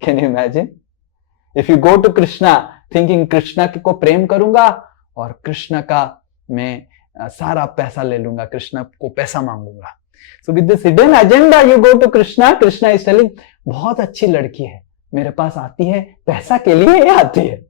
Can you imagine? If you go to Krishna thinking Krishna को प्रेम करूंगा और कृष्ण का मैं सारा पैसा ले लूंगा, कृष्ण को पैसा मांगूंगा. So with this hidden agenda you go to Krishna. Krishna is telling, बहुत अच्छी लड़की है, मेरे पास आती है, पैसा के लिए ही आती है.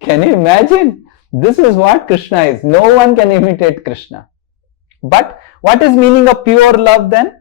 Can you imagine? This is what Krishna is. No one can imitate Krishna. But what is meaning of pure love then?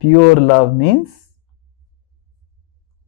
Pure love means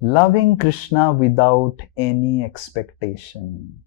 loving Krishna without any expectation.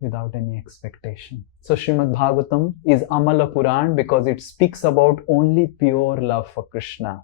Without any expectation. So Srimad Bhagavatam is Amala Puran because it speaks about only pure love for Krishna.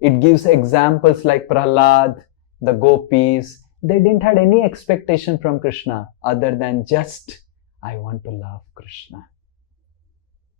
It gives examples like Prahlad, the gopis. They didn't have any expectation from Krishna other than just, I want to love Krishna.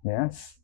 Yes.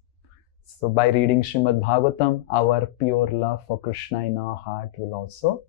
So by reading Srimad Bhagavatam, our pure love for Krishna in our heart will also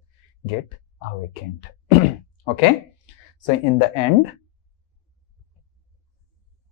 get awakened. Okay. So in the end,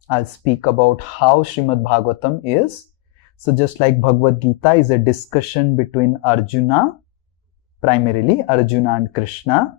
I'll speak about how Srimad Bhagavatam is. So just like Bhagavad Gita is a discussion between Arjuna, primarily Arjuna and Krishna,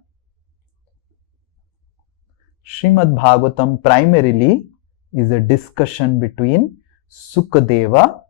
Srimad Bhagavatam primarily is a discussion between Sukadeva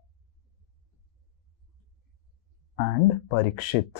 and Parikshit.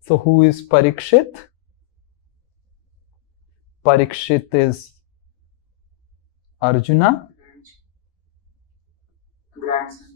So who is Parikshit? Parikshit is Arjuna. grandson.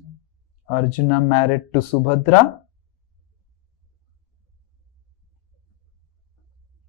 Arjuna married to Subhadra.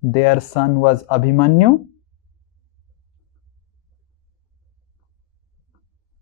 Their son was Abhimanyu,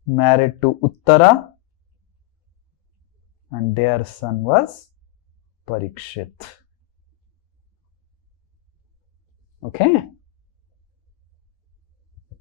married to Uttara, and their son was Parikshit. Okay.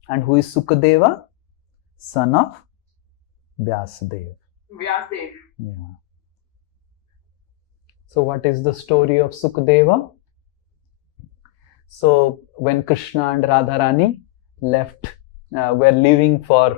And who is Sukadeva? Son of Vyasadeva. Vyasdev. Yeah. So what is the story of Sukadeva? So when Krishna and Radharani left, were leaving for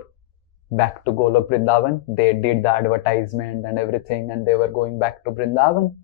back to Golok Vrindavan, they did the advertisement and everything, and they were going back to Vrindavan.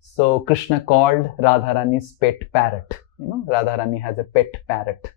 So Krishna called Radharani's pet parrot. You know, Radharani has a pet parrot.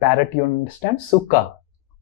Parrot, you understand? Sukha,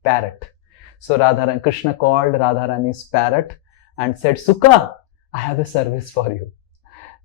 parrot. So Krishna called Radharani's parrot and said, Sukha, I have a service for you.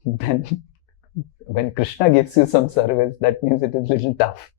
Then when Krishna gives you some service, that means it is a little tough.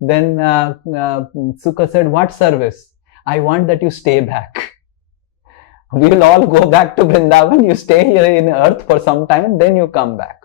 Then Sukha said, what service? I want that you stay back. We will all go back to Vrindavan. You stay here in earth for some time, then you come back.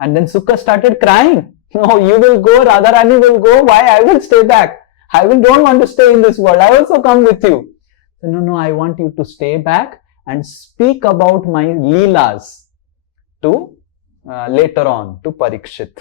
And then Sukha started crying. No, you will go, Radharani will go. Why? I will stay back. I don't want to stay in this world. I also come with you. So, no, I want you to stay back and speak about my leelas to later on to Parikshit.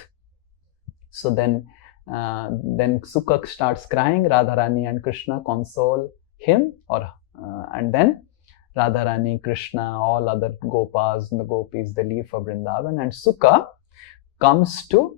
So then Sukha starts crying. Radharani and Krishna console him, and then Radharani, Krishna, all other Gopas and the Gopis, they leave for Vrindavan, and Sukha comes to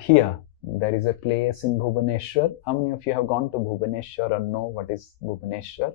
here. There is a place in Bhubaneswar. How many of you have gone to Bhubaneswar or know what is Bhubaneswar?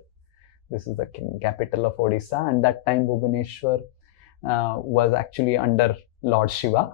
This is the capital of Odisha, and that time Bhubaneswar was actually under Lord Shiva.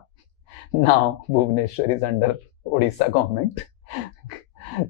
Now Bhubaneswar is under Odisha government.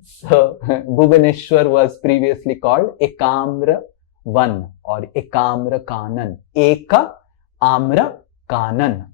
So Bhubaneswar was previously called Ekamra Van or Ekamra Kanan. Eka Amra Kanan.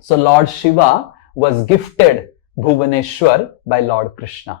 So Lord Shiva was gifted Bhubaneswar by Lord Krishna.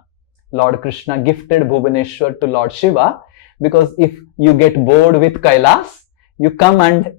Lord Krishna gifted Bhubaneswar to Lord Shiva because if you get bored with Kailas, you come and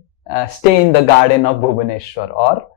stay in the garden of Bhubaneswar or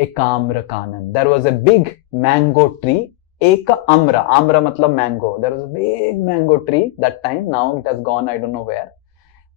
Ekamra Kanan. There was a big mango tree. Eka Amra. Amra matlab mango. There was a big mango tree that time. Now it has gone, I don't know where.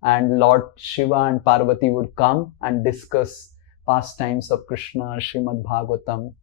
And Lord Shiva and Parvati would come and discuss pastimes of Krishna, Srimad Bhagavatam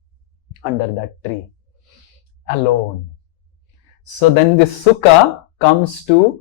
under that tree. Alone. So then this Sukha comes to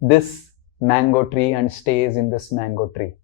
this mango tree and stays in this mango tree.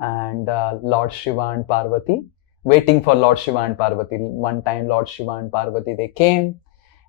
And Lord Shiva and Parvati, waiting for Lord Shiva and Parvati. One time Lord Shiva and Parvati, they came,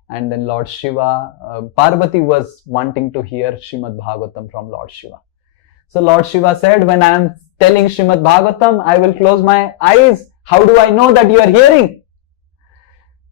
and then Lord Shiva, Parvati was wanting to hear Srimad Bhagavatam from Lord Shiva. So Lord Shiva said, when I am telling Srimad Bhagavatam, I will close my eyes. How do I know that you are hearing?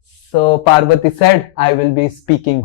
So Parvati said, I will be speaking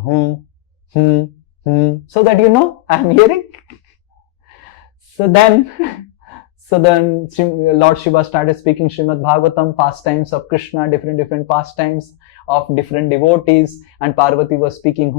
so that you know I am hearing. So then Lord Shiva started speaking Srimad Bhagavatam, pastimes of Krishna, different pastimes of different devotees, and Parvati was speaking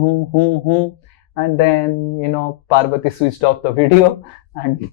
and then, Parvati switched off the video and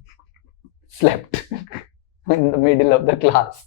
slept in the middle of the class.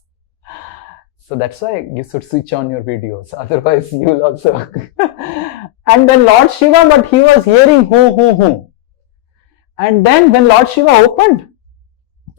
So that's why you should switch on your videos, otherwise you will also. And then Lord Shiva, but he was hearing And then when Lord Shiva opened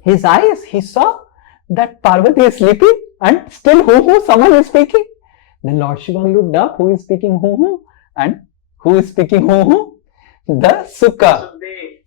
his eyes, he saw that Parvati is sleeping and still someone is speaking. Then Lord Shiva looked up, who is speaking and who is speaking The Sukha.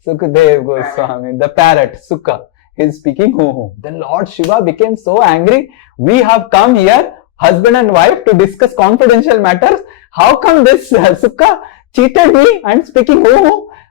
Sukadev Goswami, the parrot, Sukha, is speaking Then Lord Shiva became so angry. We have come here, husband and wife, to discuss confidential matters. How come this Sukha cheated me and speaking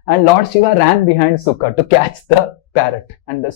And Lord Shiva ran behind Sukha to catch the parrot. And the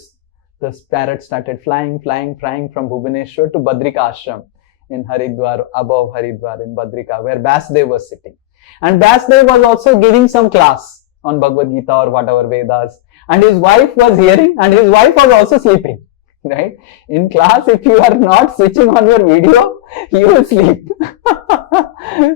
parrot started flying from Bhubaneswar to Badrika Ashram in Haridwar, above Haridwar in Badrika, where Vyasdev was sitting. And Vyasdev was also giving some class on Bhagavad Gita or whatever Vedas. And his wife was hearing, and his wife was also sleeping. Right? In class, if you are not switching on your video, you will sleep.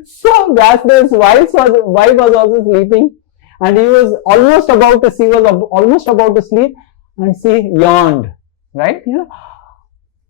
So Vyasdev's wife was also sleeping, and he was almost about to sleep, and she yawned, right?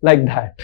Like that.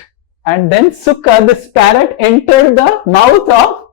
And then Sukha, this parrot, entered the mouth of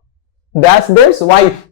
Vyasdev's wife.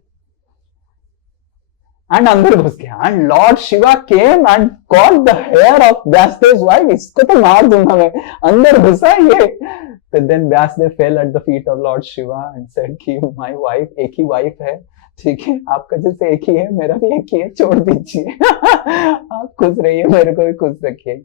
And andar ghus gaya. And Lord Shiva came and caught the hair of Vyasdev's wife. Isko to maar dunga main. Andar ghusa ye. But then Vyasdev fell at the feet of Lord Shiva and said ki my wife, ek hi wife hai. ठीक है, आपका जैसे एक ही है, मेरा भी एक ही है, छोड़ दीजिए. आप खुश रहिए, मेरे को भी खुश रखिए.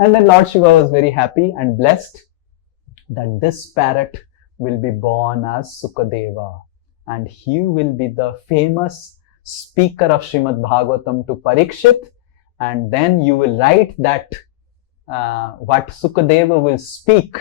And then Lord Shiva was very happy and blessed that this parrot will be born as Sukadeva, and he will be the famous speaker of Srimad Bhagavatam to Parikshit, and then you will write that what Sukadeva will speak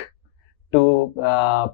to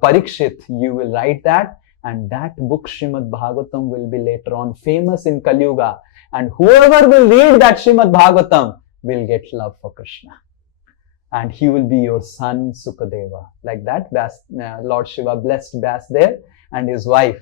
Parikshit, you will write that, and that book Srimad Bhagavatam will be later on famous in Kali Yuga, and whoever will read that Srimad Bhagavatam will get love for Krishna, and he will be your son Sukadeva. Like that, Lord Shiva blessed Vyasdev and his wife,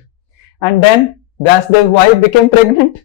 and then Vyasdev's wife became pregnant,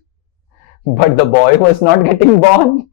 but the boy was not getting born.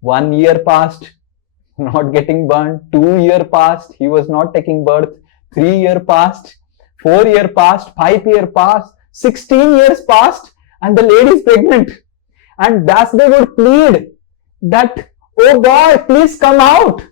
1 year passed, not getting born. 2 years passed, he was not taking birth. 3 years passed, 4 years passed, 5 years passed, 16 years passed, and the lady is pregnant. And Vyasdev would plead that, oh boy, please come out.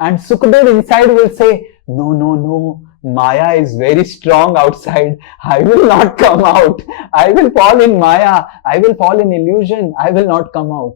And Sukadev inside will say, no, Maya is very strong outside. I will not come out. I will fall in Maya. I will fall in illusion. I will not come out.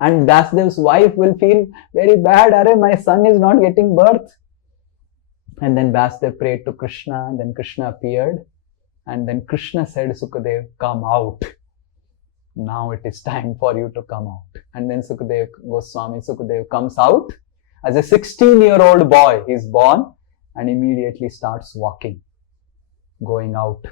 And Vyasdev's wife will feel very bad. Arey, my son is not getting birth. And then Vyasdev prayed to Krishna. And then Krishna appeared. And then Krishna said, Sukadev, come out. Now it is time for you to come out. And then Sukadev Goswami, Sukadev comes out. As a 16-year-old boy, he is born and immediately starts walking, going out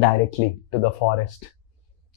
directly to the forest.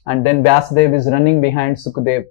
And then Vyasdev is running behind Sukadev.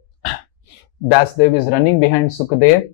Vyasdev is running behind Sukadev.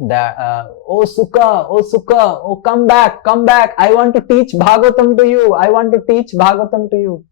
Oh Sukha, oh come back, I want to teach Bhagavatam to you, I want to teach Bhagavatam to you.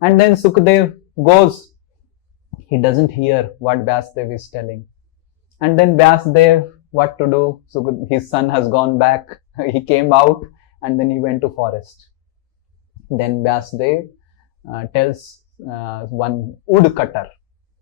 And then Sukadev goes, he doesn't hear what Vyasdev is telling. And then Vyasdev, what to do? His son has gone back, he came out and then he went to forest. Then Vyasdev tells one woodcutter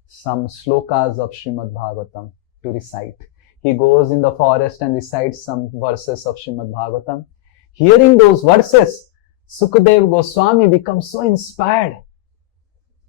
some slokas of Srimad Bhagavatam to recite. He goes in the forest and recites some verses of Srimad Bhagavatam. Hearing those verses, Sukadev Goswami becomes so inspired.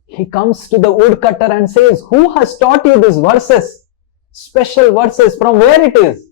He comes to the woodcutter and says, who has taught you these verses? Special verses, from where it is?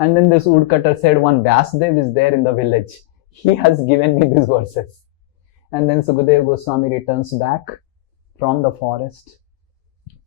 And then this woodcutter said, one Vyasdev is there in the village. He has given me these verses. And then Sukadev Goswami returns back from the forest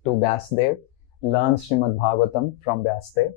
to Vyasdev, learns Srimad Bhagavatam from Vyasdev,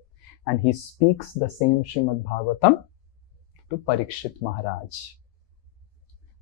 and he speaks the same Srimad Bhagavatam to Parikshit Maharaj.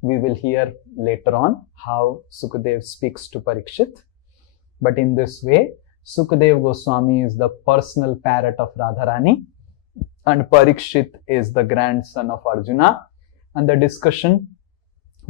We will hear later on how Sukadev speaks to Parikshit. But in this way, Sukadev Goswami is the personal parrot of Radharani and Parikshit is the grandson of Arjuna. And the discussion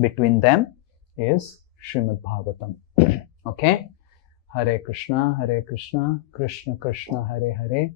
between them is Srimad Bhagavatam. Okay? Hare Krishna, Krishna Krishna, Hare Hare,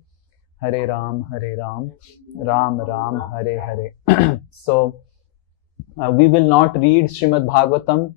Hare Ram, Ram Ram, Hare Hare. So, we will not read Srimad Bhagavatam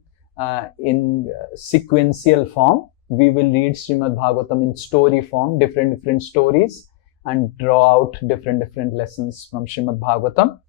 in sequential form. We will read Srimad Bhagavatam in story form, different stories, and draw out different lessons from Srimad Bhagavatam.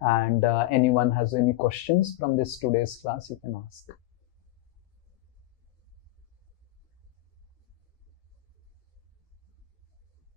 And anyone has any questions from this today's class, you can ask.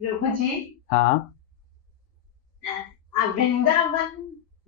प्रभु जी हाँ, वृंदावन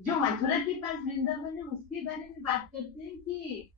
जो मथुरा के पास वृंदावन है उसके बारे में बात करते हैं कि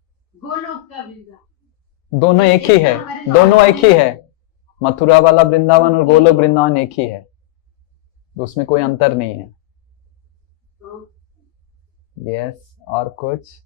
गोलोक का वृंदावन? दोनों एक ही है, दोनों एक ही है। मथुरा वाला वृंदावन और गोलोक वृंदावन एक ही है, उसमें कोई अंतर नहीं है। यस, और कुछ?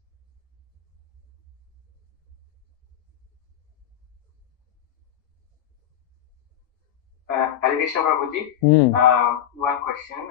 Hare Krishna Prabhuji. One question.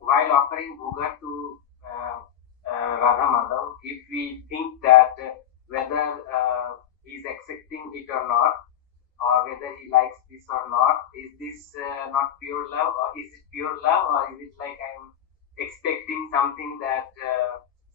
While offering bhoga to Radha Madhav, if we think that whether he is accepting it or not, or whether he likes this or not, is this not pure love, or is it pure love, or is it like I am expecting something that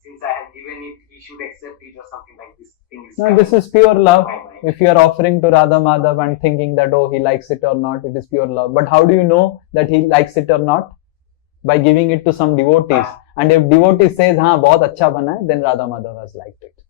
since I have given it, he should accept it, or something like this thing is? No, this is pure love. If you are offering to Radha Madhav and thinking that, oh, he likes it or not, it is pure love. But how do you know that he likes it or not? By giving it to some devotees. And if devotee says, हाँ, बहुत अच्छा बना है, then Radha Madhav has liked it.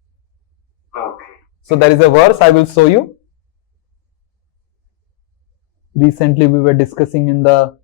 Okay. So there is a verse I will show you. Recently we were discussing in the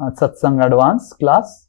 Satsang Advance class.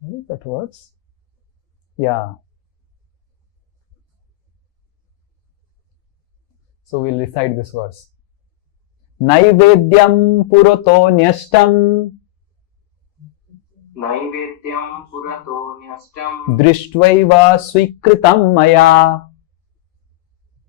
What is that verse? Yeah. So we'll recite this verse. Naivedyam purato nyashtam Naivedyam purato nyastam drishtvaiva swikritam maya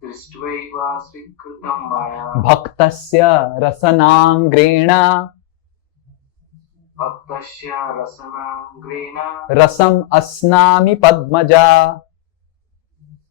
dristvaiva swikritam maya bhaktasya rasanangrena bhaktasya rasanangrena rasam asnami padmaja.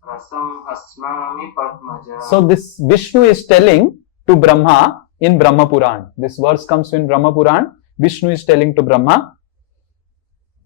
rasam asnami padmaja. So this Vishnu is telling to Brahma in Brahma Puran. This verse comes in Brahma Puran. Vishnu is telling to Brahma,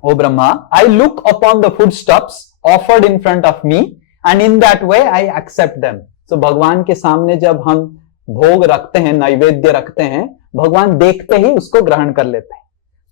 O Brahma, I look upon the foodstuffs offered in front of me and in that way I accept them. So भगवान के सामने जब हम भोग रखते हैं, नैवेद्य रखते हैं, भगवान देखते ही उसको ग्रहण कर लेते हैं।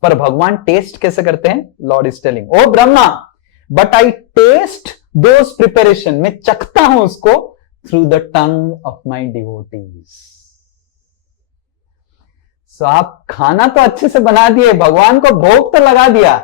पर भगवान टेस्ट कैसे करते हैं? Lord is telling, O Brahma, but I test those preparation, मैं चखता हूं उसको through the tongue of my devotees. So आप खाना तो अच्छे से बना दिए, भगवान को भोग तो लगा दिया,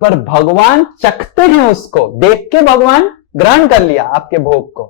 पर भगवान चखते हैं उसको, देख के भगवान ग्रहण कर लिया आपके भोग को।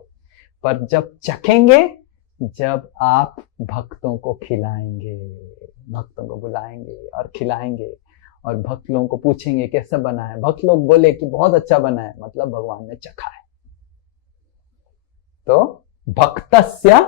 पर जब चखेंगे, जब आप भक्तों को खिलाएंगे, भक्तों को बुलाएंगे और खिलाएंगे, और भक्त लोगों को पूछेंगे कैसा बना है, भक्त लोग बोले कि बहुत अच्छा बना है, मतलब भगवान ने चखा है। तो भक्तस्य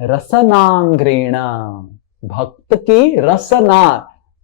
रसनांग्रेण, भक्त की रसना,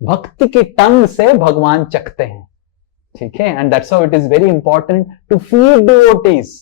भक्ति की टंग से भगवान चखते हैं। ठीक है, and that's how it is very important to feed devotees,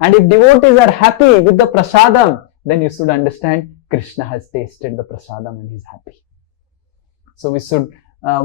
and if devotees are happy with the prasadam, then you should understand Krishna has tasted the prasadam and he's happy. So we should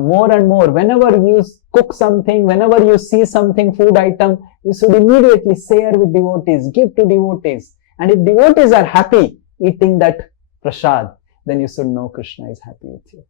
more and more, whenever you cook something, whenever you see something, food item, you should immediately share with devotees, give to devotees. And if devotees are happy eating that prasad, then you should know Krishna is happy with you.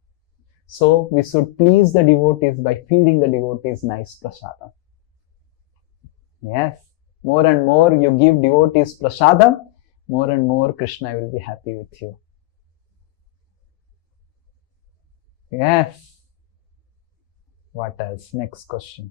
So we should please the devotees by feeding the devotees nice prasadam. Yes, more and more you give devotees prasadam, more and more Krishna will be happy with you. Yes. What else? Next question.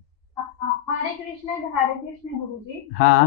हरे कृष्ण गुरुजी। हाँ,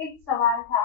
एक सवाल था,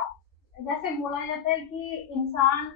जैसे बोला जाता है कि इंसान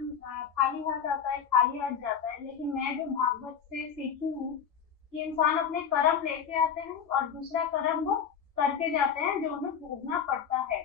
खाली हाथ आता है, खाली हाथ जाता है, लेकिन मैं जो भागवत से सीखी हूँ कि इंसान अपने कर्म लेके आते हैं और दूसरा कर्म वो करके जाते हैं जो उन्हें भोगना पड़ता है।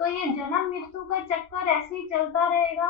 तो ये जन्म मृत्यु का चक्कर ऐसे ही चलता रहेगा,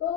तो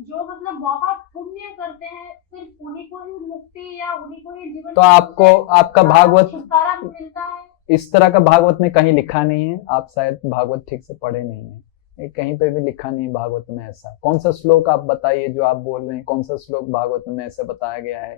जो मतलब बहुत पुण्य करते हैं सिर्फ उन्हीं को ही मुक्ति या उन्हीं को ही जीवन, तो आपको आपका भागवत छुटकारा मिलता है? इस तरह का भागवत में कहीं लिखा नहीं है, आप शायद भागवत ठीक से पढ़े नहीं है, ये कहीं पे भी लिखा नहीं है भागवत में ऐसा। कौन सा श्लोक आप बताइए जो आप बोल रहे हैं, कौन सा श्लोक भागवत में ऐसे बताया गया है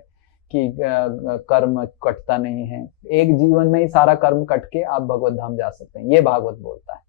कि कर्म कटता नहीं है, एक जीवन में ही सारा कर्म कट के आप भगवत धाम जा सकते हैं, ये भागवत बोलता है।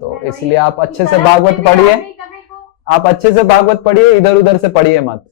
तो इसलिए आप अच्छे से भागवत पढ़िए, आप अच्छे से भागवत पढ़िए, इधर उधर से पढ़िए मत,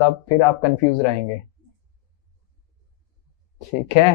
तब फिर आप कंफ्यूज रहेंगे। ठीक है,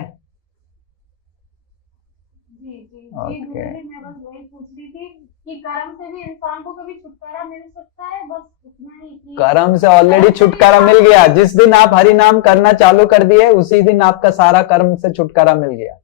ओके। मैं बस वही पूछ रही थी कि कर्म से भी इंसान को कभी छुटकारा मिल सकता है, बस उतना ही। कर्म से ऑलरेडी छुटकारा मिल गया, जिस दिन आप हरि नाम करना चालू कर दिए उसी दिन आपका सारा कर्म से छुटकारा मिल गया,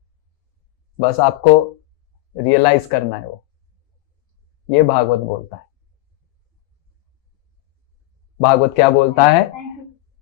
बस आपको रियलाइज करना है वो, ये भागवत बोलता है। भागवत क्या बोलता है?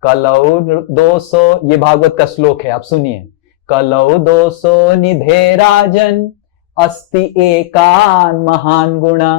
कलौ 200, ये भागवत का श्लोक है, आप सुनिए। कलौ 200 निधे राजन अस्ति एकान महान गुणा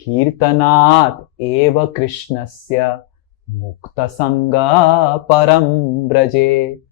कीर्तनात् एव कृष्णस्य मुक्त संग परम ब्रजे।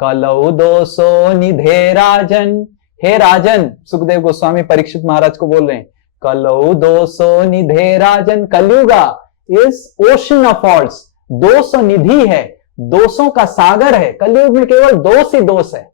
कलौ 200 निधे राजन, हे राजन, सुखदेव गोस्वामी परीक्षित महाराज को बोल रहे हैं, कलौ 200 निधे राजन, Kaliyuga is ocean of faults, 200 निधि है, दोषों का सागर है, कलयुग में केवल दोष ही दोष है।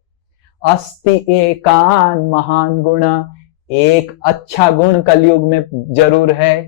अस्ति एकान महान गुण, एक अच्छा गुण कलयुग में जरूर है,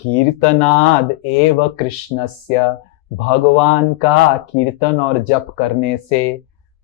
कीर्तनाद एव कृष्णस्य, भगवान का कीर्तन और जप करने से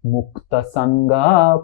मुक्त संग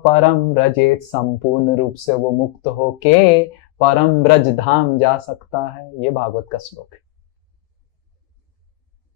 परम ब्रजेत, संपूर्ण रूप से वो मुक्त होके परम ब्रज धाम जा सकता है। ये भागवत का श्लोक है।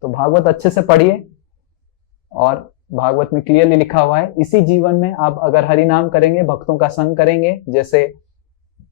तो भागवत अच्छे से पढ़िए, और भागवत में क्लियरली लिखा हुआ है, इसी जीवन में आप अगर हरि नाम करेंगे, भक्तों का संग करेंगे, जैसे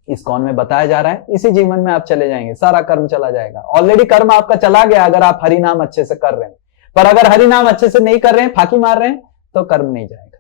इस्कॉन में बताया जा रहा है, इसी जीवन में आप चले जाएंगे, सारा कर्म चला जाएगा। ऑलरेडी कर्म आपका चला गया अगर आप हरि नाम अच्छे से कर रहे हैं, पर अगर हरि नाम अच्छे से नहीं कर रहे हैं, फाकी मार रहे हैं, तो कर्म नहीं जाएगा।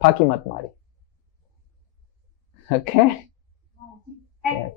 फाकी मत मारी, ओके?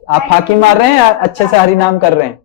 आप फाकी मार रहे हैं या अच्छे से हरि नाम कर रहे हैं?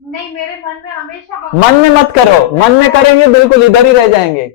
नहीं, मेरे मन में हमेशा मन में मत करो, मन में करेंगे बिल्कुल इधर ही रह जाएंगे।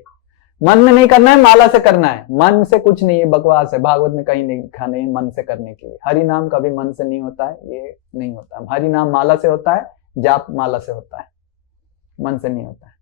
मन में नहीं करना है, माला से करना है। मन से कुछ नहीं है, बकवास है, भागवत में कहीं नहीं लिखा नहीं मन से करने के लिए। हरि नाम कभी मन से नहीं होता है, ये नहीं होता। हरि नाम माला से होता है, जाप माला से होता है, मन से नहीं होता है।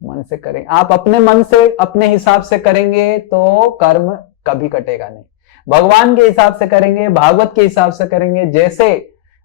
मन से करें, आप अपने मन से अपने हिसाब से करेंगे तो कर्म कभी कटेगा नहीं। भगवान के हिसाब से करेंगे, भागवत के हिसाब से करेंगे, जैसे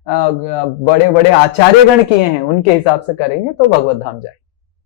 बड़े बड़े आचार्यगण किए हैं उनके हिसाब से करेंगे तो भगवत धाम जाएंगे,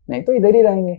नहीं तो इधर ही रहेंगे।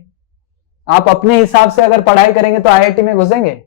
आप अपने हिसाब से अगर पढ़ाई करेंगे तो आईआईटी में घुसेंगे,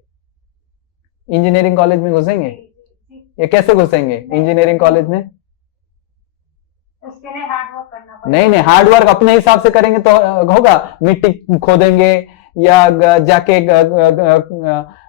इंजीनियरिंग कॉलेज में घुसेंगे? ये कैसे घुसेंगे इंजीनियरिंग कॉलेज में? उसके लिए हार्ड वर्क करना पड़ेगा। नहीं, हार्ड वर्क अपने हिसाब से करेंगे तो होगा। मिट्टी खोदेंगे या जाके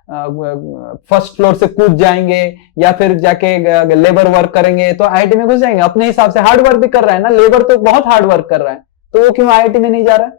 फर्स्ट फ्लोर से कूद जाएंगे या फिर जाके लेबर वर्क करेंगे तो आईआईटी में घुस जाएंगे। अपने हिसाब से हार्ड वर्क भी कर रहा है ना, लेबर तो बहुत हार्ड वर्क कर रहा है, तो वो क्यों आईआईटी में नहीं जा रहा है?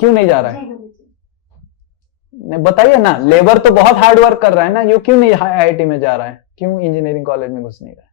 क्यों नहीं जा रहा है? बताइए ना, लेबर तो बहुत हार्ड वर्क कर रहा है ना, ये क्यों नहीं आईआईटी में जा रहा है? क्यों इंजीनियरिंग कॉलेज में घुस नहीं रहा है?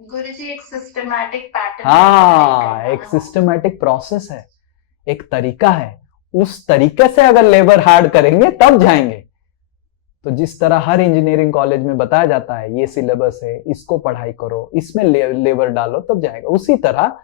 गुरुजी एक सिस्टमैटिक पैटर्न, हाँ, एक सिस्टमैटिक प्रोसेस है, एक तरीका है। उस तरीके से अगर लेबर हार्ड करेंगे तब जाएंगे। तो जिस तरह हर इंजीनियरिंग कॉलेज में बताया जाता है ये सिलेबस है, इसको पढ़ाई करो, इसमें लेबर डालो तब जाएगा, उसी तरह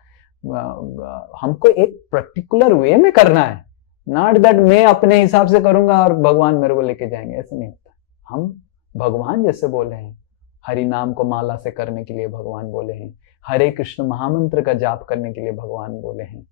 हमको एक पर्टिकुलर वे में करना है। नॉट दैट मैं अपने हिसाब से करूंगा और भगवान मेरे को लेके जाएंगे, ऐसे नहीं होता। हम भगवान जैसे बोले हैं, हरि नाम को माला से करने के लिए भगवान बोले हैं, हरे कृष्ण महामंत्र का जाप करने के लिए भगवान बोले हैं।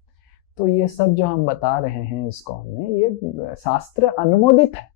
तो ये सब जो हम बता रहे हैं इस्कॉन में, ये शास्त्र अनुमोदित है,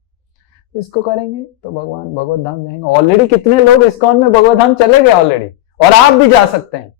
इसको करेंगे तो भगवान भगवत धाम जाएंगे। ऑलरेडी कितने लोग इस्कॉन में भगवत धाम चले गए ऑलरेडी, और आप भी जा सकते हैं,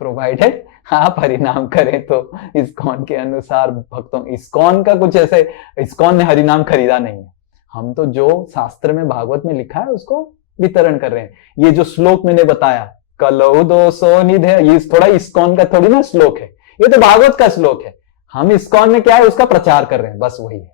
प्रोवाइडेड आप हरिनाम करें तो इस्कॉन के अनुसार भक्तों। इस्कॉन का कुछ ऐसे, इस्कॉन ने हरिनाम खरीदा नहीं है, हम तो जो शास्त्र में भागवत में लिखा है उसको वितरण कर रहे हैं। ये जो श्लोक मैंने बताया कलौ दो सो निधे, ये थोड़ा इस्कॉन का थोड़ी ना श्लोक है, ये तो भागवत का श्लोक है। हम इस्कॉन में क्या है उसका प्रचार कर रहे हैं, बस वही है।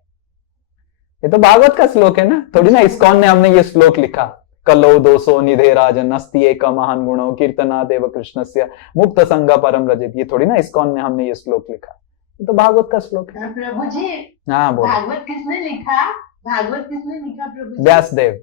ये तो भागवत का श्लोक है ना, थोड़ी ना इस्कॉन ने हमने ये श्लोक लिखा कलौ दोषो निधे राजन अस्ति एक महान गुणो कीर्तना देव कृष्णस्य मुक्त संग परम रजित, ये थोड़ी ना इस्कॉन ने हमने ये श्लोक लिखा, ये तो भागवत का श्लोक है। प्रभु जी, हाँ बोलो। भागवत किसने लिखा? भागवत किसने लिखा प्रभु जी? व्यासदेव।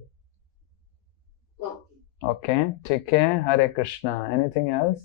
ओके, ठीक है, Hare Krishna. Anything else?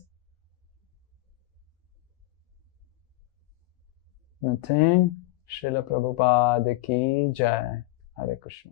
Nothing. Srila Prabhupada की जय। हरे कृष्ण।